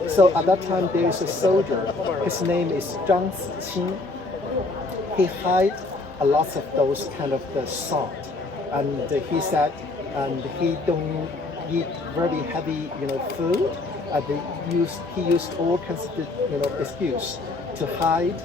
So at that time, there is a soldier. His name is Jing. He hid a lot of those kind of the salt, and he said, and he don't eat very heavy, food. He used all kinds of excuse to hide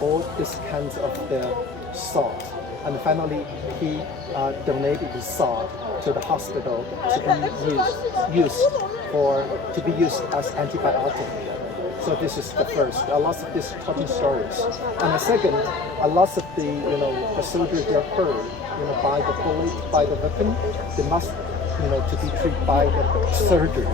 all these kinds of the salt. And finally, he donated the salt to the hospital to be used as antibiotic. So this is the first. A lot of these talking stories. And the second, a lot of the soldiers they are hurt, by the bullet, by the weapon, they must, to be treated by the surgery.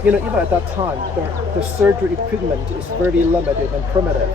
Even at that time, the surgery equipment is very limited and primitive.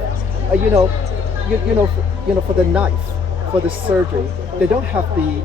For the knife, for the surgery, they don't have the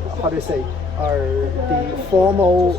formal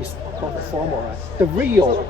is called formal, right? The real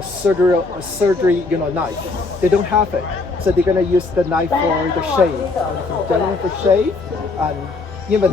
surgery knife. They don't have it, so they're gonna use the knife for the shave, generally for shave, and even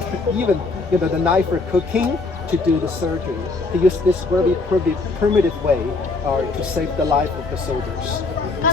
the knife for cooking to do the surgery. They use this very primitive way to save the life of the soldiers.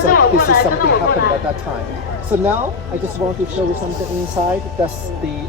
So this is something happened at that time. So now I just want to show you something inside. That's the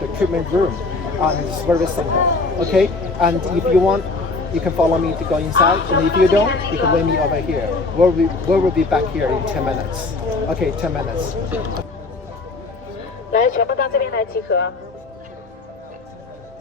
the treatment room. It's very simple. Okay, and if you want you can follow me to go inside. And if you don't, you can wait me over here. We'll be back here in 10 minutes. Okay, 10 minutes. 来，全部到这边来集合。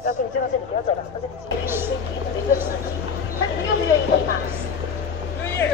要是你知道这里不要走了，或者你直接一个词，那你们愿不愿意听嘛？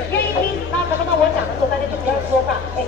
愿意听，那能不能我讲的时候大家就不要说话？哎。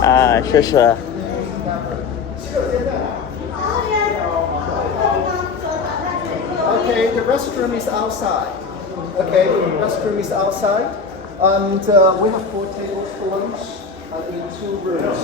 啊，谢谢。Okay, the restroom is outside. Okay, the restroom is outside. And we have 4 tables for lunch in 2 rooms.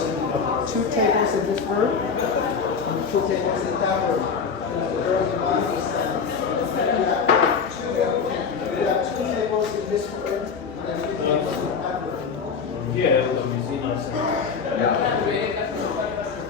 2 tables in this room and 2 tables in that room. We have 2 tables in this room and 2 tables in that room. Yeah, the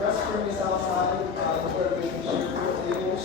restroom is outside. We're making sure 4 tables.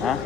Huh?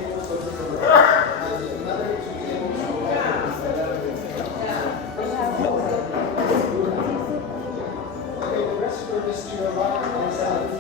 Is to your right and side.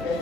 Okay,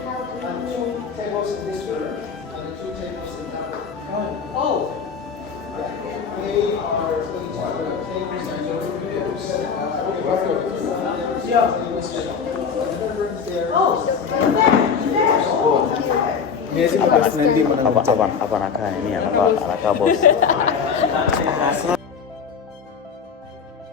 and 2 tables in this room and 2 tables in that room. Oh! They are going to have tables and the rooms. Yeah. Apa anakaa nini? Anakaa boss.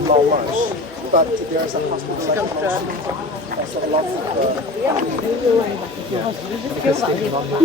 Long lunch, but there's a hospital there's a lot of because they do not have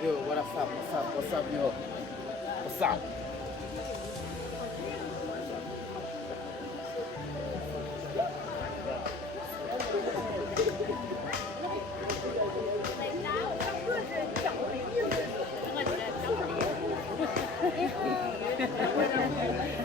Yo, what's up, yo? What's up?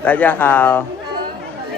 大家好，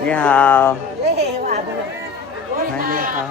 你好，你好，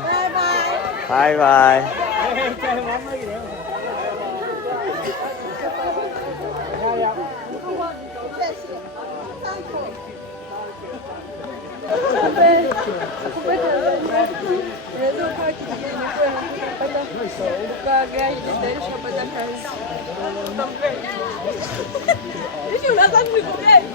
拜拜。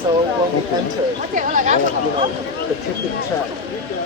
So when we enter, the ticket check.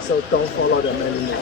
So don't follow them anymore.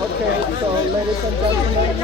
Okay, so ladies and gentlemen,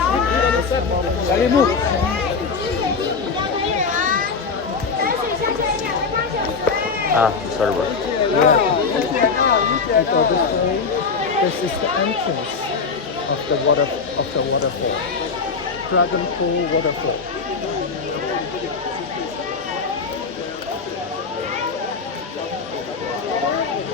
Sorry, bro. You go this way. This is the entrance of the waterfall. Dragon Pool Waterfall.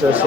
This is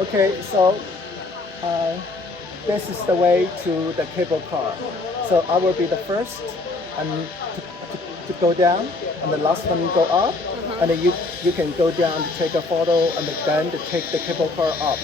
Okay, so this is the way to the cable car. So I will be the first and to go down, and the last one go up, and then you can go down to take a photo, and then to take the cable car up.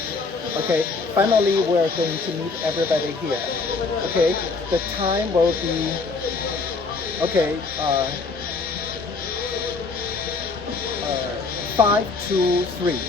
Okay, finally we're going to meet everybody here. Okay, the time will be 5 to 3.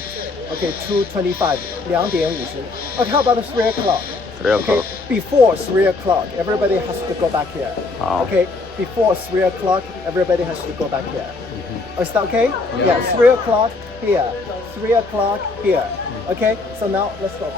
Okay, 2:25. 2:50. Okay, how about 3 o'clock? 3 o'clock. Okay, before 3 o'clock, everybody has to go back here. Okay, before 3 o'clock, everybody has to go back here. Is that okay? Yeah, 3 o'clock here, 3 o'clock here. Okay, so now let's go.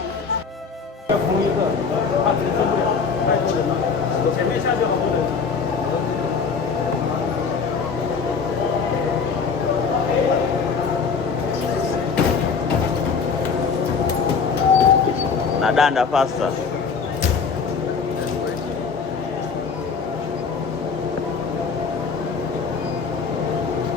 拿蛋的 faster。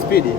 Speedy.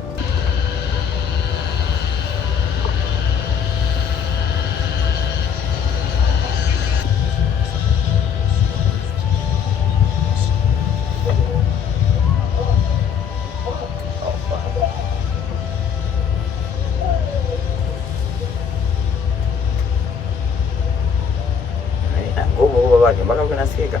Mpaka vinasikika.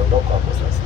Ondoka hapo sasa.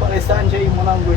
Pale Sanjay mwanangu.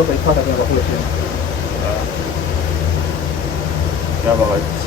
我被敲打电话过去。要不我去。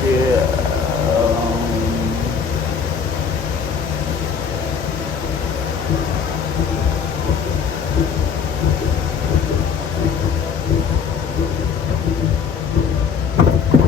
Okay,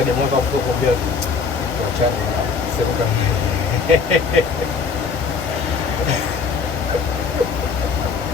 Mpaka demo wako hapo kuambia tuachane na sema kama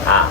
Ah.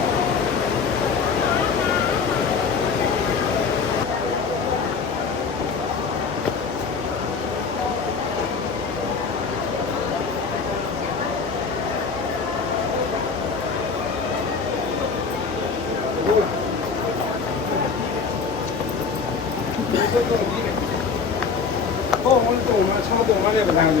哦，我懂了，差不多嘛，那个摊子，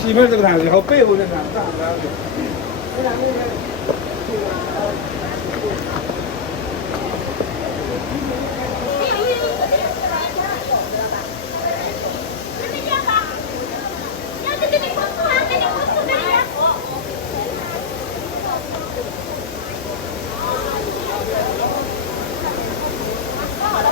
西门这个摊子，然后背后那摊子，这样子。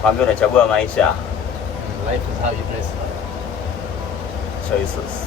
Kwambia unachagua maisha. Life is how you dress. Choices.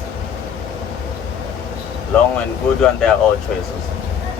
Long and good one, they are all choices.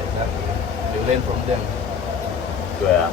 Exactly. You learn from them. Yeah.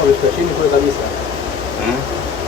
Wamefika chini kule kabisa.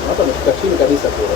Watu wamefika chini kabisa kule.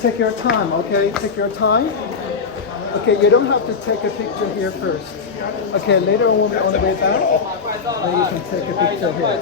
Take your time, okay? Take your time. Okay, you don't have to take a picture here first. Okay, later on when we're on the way back, then you can take a picture here.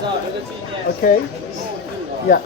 Okay? Yeah.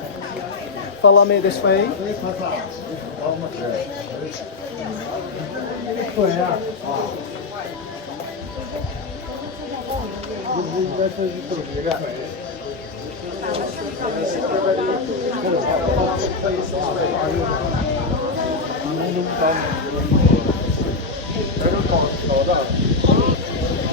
Follow me this way.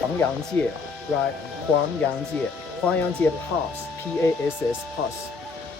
Huangyang界, right? Huangyang界. Huangyang界Pass, P-A-S-S, Pass.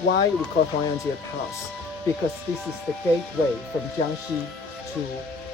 Why we call Huangyang界Pass? Because this is the gateway from Jiangxi to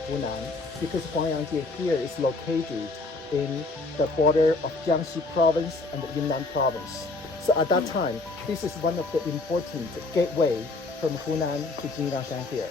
Hunan. Because Huangyang界here is located in the border of Jiangxi province and the Yunnan province. So at that time, this is one of the important gateway from Hunan to Jinggangshan here.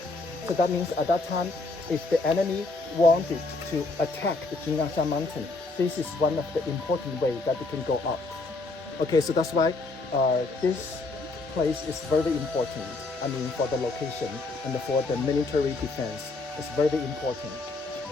So that means at that time, if the enemy wanted to attack the Jinggangshan Mountain, this is one of the important way that they can go up. Okay, so that's why this place is very important. I mean, for the location and for the military defense, it's very important.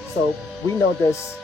So we know this,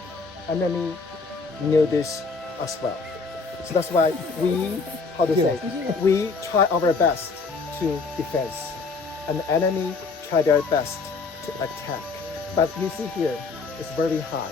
enemy knew this as well. So that's why we, we try our best to defend, and the enemy try their best to attack. But you see here, it's very high,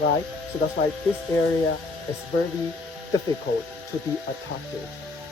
right? So that's why this area is very difficult to be attacked,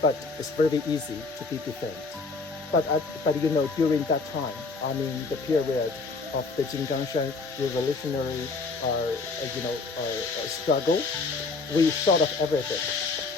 but it's very easy to be defended. But you know, during that time, I mean, the period of the Jinggangshan revolutionary struggle, we short of everything.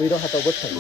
We don't have a weapon,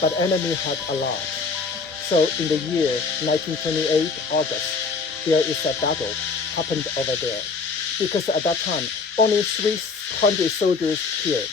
but enemy had a lot. So in the year 1928 August, there is a battle happened over there, because at that time only 300 soldiers here.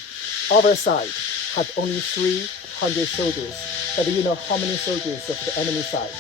Our side had only 300 soldiers, but you know how many soldiers of the enemy side?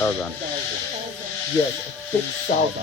1,000. Yes, 6,000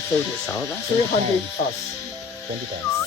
soldiers. 300 us.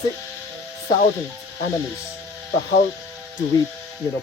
6,000 enemies. But how do we,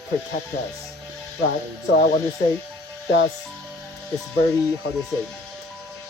protect us, right? So I want to say it's very, how to say,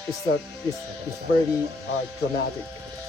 it's very dramatic.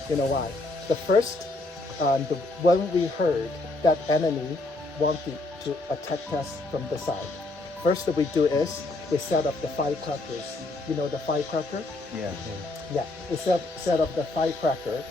You know why? The first, when we heard that enemy wanted to attack us from the side, first we do is we set up the firecrackers. You know the firecracker? Yeah. Yeah, we set up the firecracker,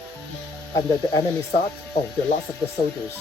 and the enemy thought, oh, there are lots of the soldiers,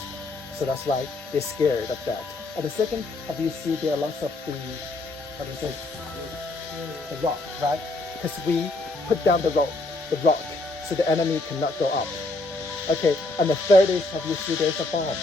so that's why they're scared of that. And the second, have you seen there are lots of the rock, right? Because we put down the rock, so the enemy cannot go up. Okay, and the third is, have you seen there's a bomb,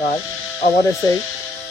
right? I want to say,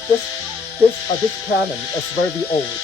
this cannon is very old.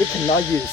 It cannot use.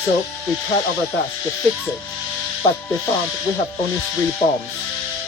So we tried our best to fix it, but they found we have only 3 bombs.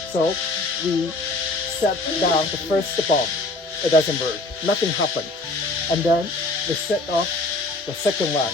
So we set down the first bomb. It doesn't work. Nothing happened. And then we set off the second one.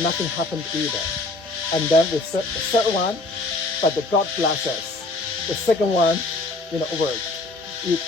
Nothing happened either. And then we set the third one, but the God bless us. The second one, worked. It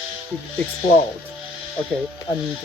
exploded. Okay, and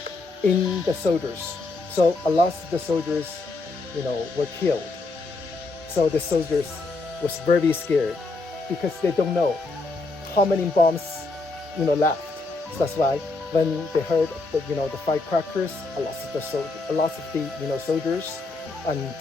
in the soldiers. So a lot of the soldiers, were killed. So the soldiers was very scared because they don't know how many bombs, left. So that's why when they heard the firecrackers, a lot of the soldiers, and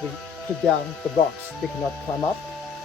we put down the rocks. They cannot climb up.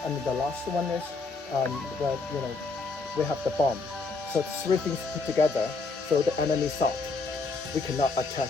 And the last one is we have the bomb. So 3 things put together. So the enemy thought we cannot attack,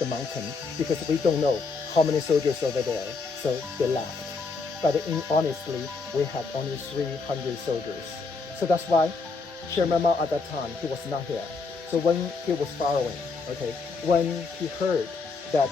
the mountain because we don't know how many soldiers over there. So they left. But honestly, we had only 300 soldiers. So that's why Chairman Mao at that time, he was not here. So when he was following, okay, when he heard that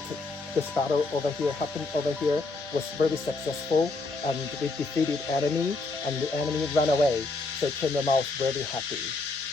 this battle over here happened over here was very successful, and we defeated enemy, and the enemy ran away. So Chairman Mao was very happy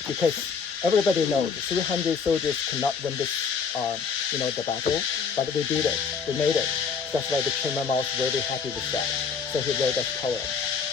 because everybody knows 300 soldiers cannot win this, the battle, but we did it. We made it. That's why the Chairman Mao was very happy with that. So he wrote that poem.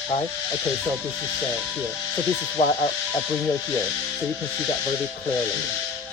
Right? Okay, so this is here. So this is why I bring you here, so you can see that very clearly.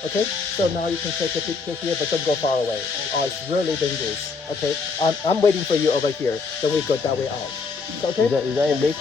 Okay, so now you can take a picture here, but don't go far away. Oh, it's really dangerous. Okay, I'm waiting for you over here. Then we go that way out. So, okay. Is that big?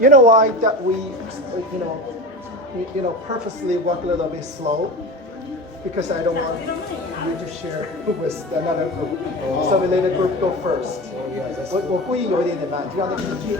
You know why that we, purposely walk a little bit slow? Because I don't want you to share with another group. So we let the group go first. 我故意有一点点慢，就让那个剧。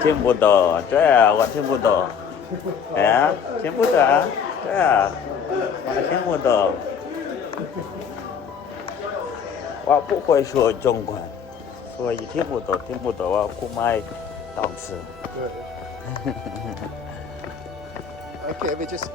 听不懂，对啊，我听不懂。哎，听不懂，对啊，我听不懂。我不会说中文，所以听不懂，我不买单词。Okay, we just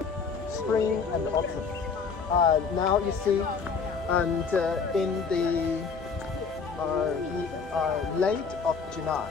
spring and autumn. Now you see, and in the late of July,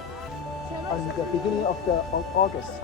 and the beginning of August.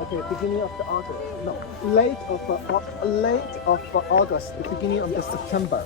Okay, beginning of the August. No, late of August, the beginning of the September,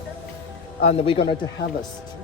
and we're gonna harvest.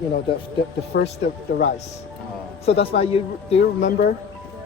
The first of the rice. So that's why do you remember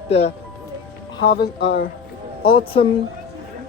the harvest autumn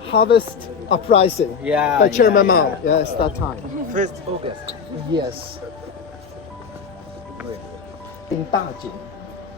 harvest uprising? Yeah. By Chairman Mao. Yes, that time. 1st August. Yes. In Dajing,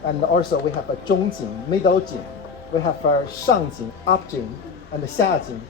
and also we have a Zhongjing, Middle Jing. We have a Shangjing, Upjing, and Xiajing,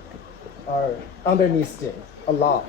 or underneath Jing, a lot.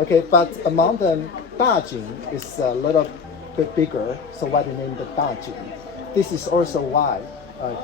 Okay, but among them, Dajing is a little bit bigger, so why they named it Dajing. This is also why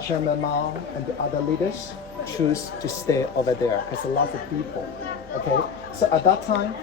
Chairman Mao and the other leaders choose to stay over there, because a lot of people. Okay, so at that time,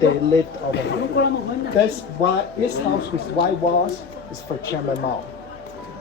they lived over here. That's why this house with white walls is for Chairman Mao.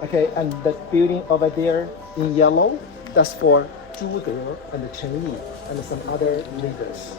Okay, and the building over there in yellow, that's for Zhu De and Chen Yi and some other leaders.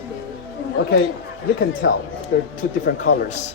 Okay, you can tell there are two different colors,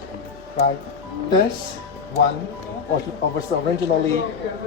right? This one was originally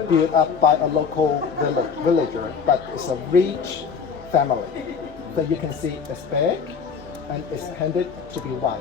built up by a local villager, but it's a rich family. So you can see it's big and it's painted to be white.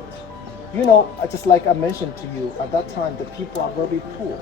Just like I mentioned to you, at that time the people are very poor.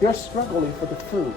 They're struggling for the food,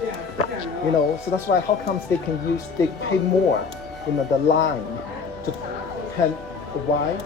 so that's why how comes they pay more, the line to paint the wall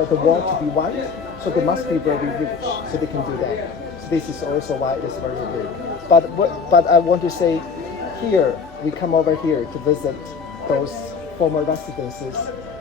to be white, so they must be very rich, so they can do that. So this is also why it's very big. But I want to say, here, we come over here to visit those former residences,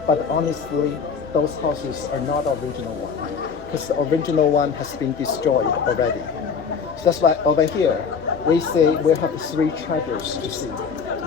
but honestly, those houses are not original one, because the original one has been destroyed already. So that's why over here, we say we have 3 treasures to see.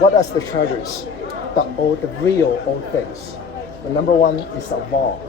What are the treasures? The real old things. The number one is a wall.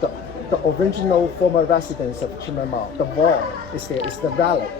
The original former residence of Chairman Mao. The wall is there. It's the relic.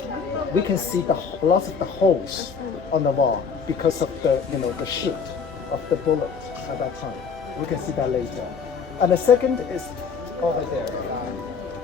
We can see lots of the holes on the wall because of the shoot of the bullet at that time. We can see that later. And the second is over there.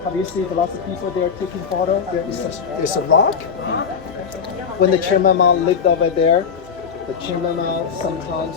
Have you seen lots of people there taking photo? There is a rock. When the Chairman Mao lived over there, the Chairman Mao sometimes,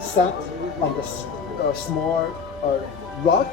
sat on the small rock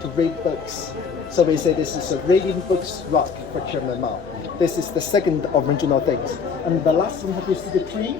to read books. So we say this is a reading books rock for Chairman Mao. This is the second original thing. And the last one, have you seen the tree?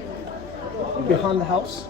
behind the house.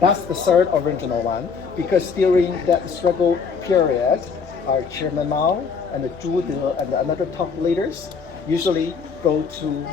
That's the third original one, because during that struggle period, our Chairman Mao and the Zhu De and the another top leaders usually go to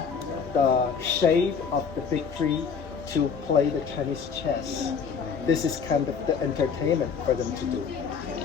the shade of the big tree to play the Chinese chess. This is kind of the entertainment for them to do.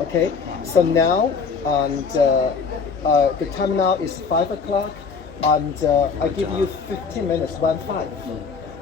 Okay, so now and the time now is 5 o'clock, and I give you 15 minutes, 1-5.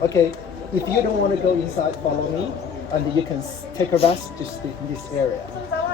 Okay, if you don't want to go inside, follow me, and you can take a rest just in this area.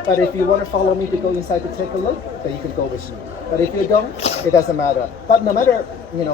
But if you want to follow me to go inside to take a look, then you can go with me. But if you don't, it doesn't matter. But no matter, you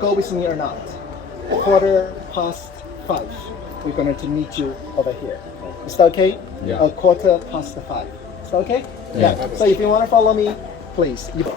go with me or not, 5:15, we're going to meet you over here. Is that okay? Yeah. 5:15. Is that okay? Yeah. So if you want to follow me, please. Peng De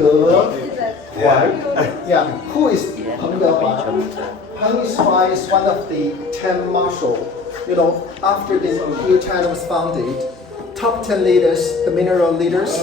Huai. Yeah. Who is Peng De Huai? Peng Huai is one of the 10 marshals. After the new China was founded, top 10 leaders, the mineral leaders,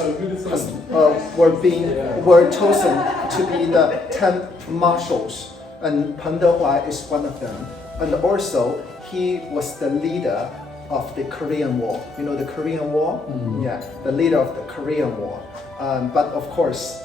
were chosen to be the 10 marshals, and Peng De Huai is one of them. And also, he was the leader of the Korean War. You know the Korean War? Yeah, the leader of the Korean War. But of course,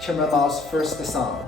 Chairman Mao's first son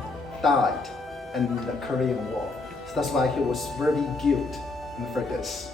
died in the Korean War. So that's why he was very good for this.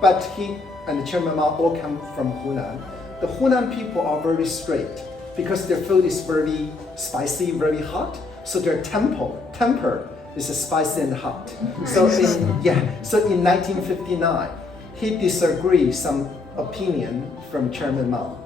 But he and Chairman Mao all come from Hunan. The Hunan people are very strict because their food is very spicy, very hot. So their temper is spicy and hot. So in 1959, he disagreed some opinion from Chairman Mao.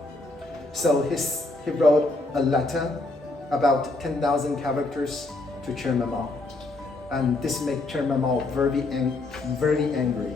So he wrote a letter about 10,000 characters to Chairman Mao. And this made Chairman Mao very angry.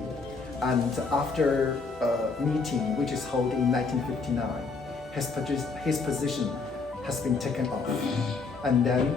And after a meeting which is held in 1959, his position has been taken off. And then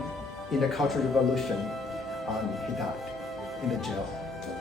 in the Cultural Revolution, he died in the jail.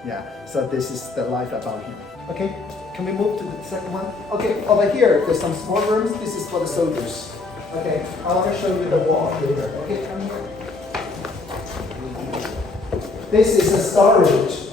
Yeah, so this is the life about him. Okay, can we move to the second one? Okay, over here, there's some small rooms. This is for the soldiers. Okay, I want to show you the wall later. Okay, come here. This is a storage.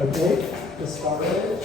Okay, the storage.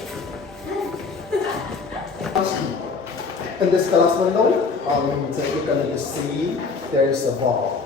In this glass window, you're going to see there's a wall.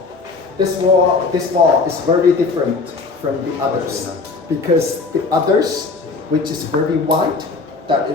This wall is very different from the others, because the others, which is very white, that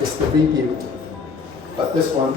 is the rebuild. But this one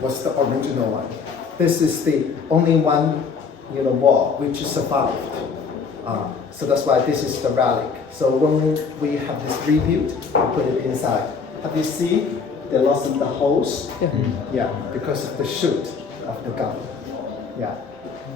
was the original one. This is the only one, wall which survived. So that's why this is the relic. So when we have this rebuild, we put it inside. Have you seen they lost in the holes? Yeah, because of the shoot of the gun. Yeah,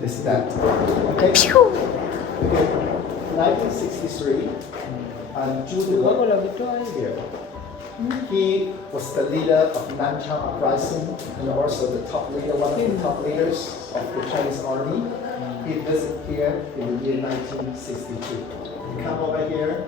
this is that. Okay. 1963, and Zhu De is here. He was the leader of Nanchang Uprising and also the top leader, one of the top leaders of the Chinese army. He visited here in the year 1962. He come over here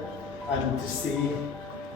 and to see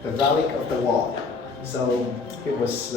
the relic of the wall. So he was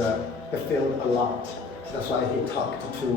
fulfilled a lot. So that's why he talked to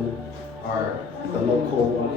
the local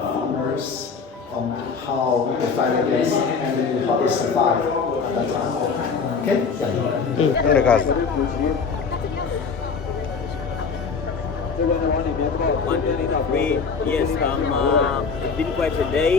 farmers on how they fight against and how they survive at that time. Okay? Yes, it's been quite a day.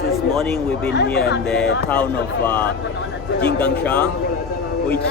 Since morning we've been here in the town of Jinggangshan, which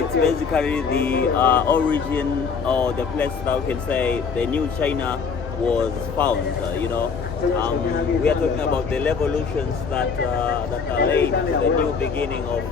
it's basically the origin or the place that we can say the new China was found. We are talking about the revolutions that are laid to the new beginning of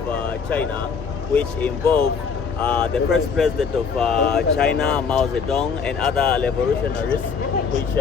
China, which involve the first president of China, Mao Zedong, and other revolutionaries, which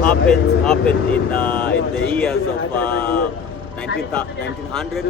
happened in the years of 1900.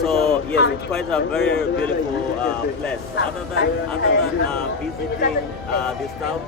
So yes, it's quite a very beautiful place. Other than visiting this town,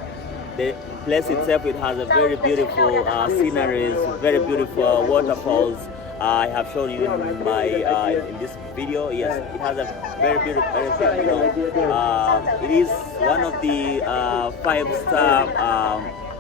the place itself, it has a very beautiful sceneries, very beautiful waterfalls. I have shown you in my in this video. Yes, it has a very beautiful. It is one of the 5-star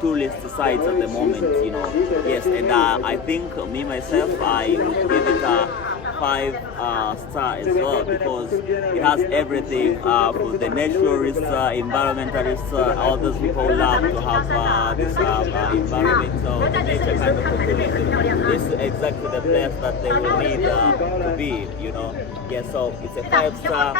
tourist sites at the moment, you know. Yes, and I think me myself, I would give it a 5-star as well, because it has everything for the naturalists, environmentalists, all those people love to have this environment, so the nature kind of tourism. This is exactly the place that they will need to be, you know. Yeah, so it's a 5-star,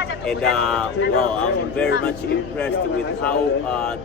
and well, I'm very much impressed with how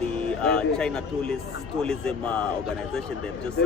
the China tourism organization, they've just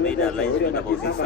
made an arrangement about this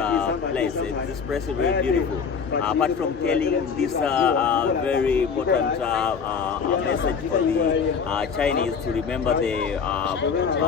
place. This place is very beautiful. Apart from telling this very important message for the Chinese to remember the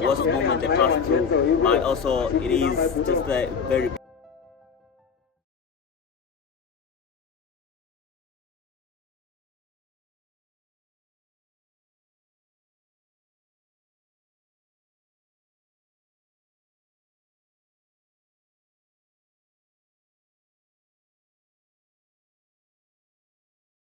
worst moment they passed through, but also it is just a very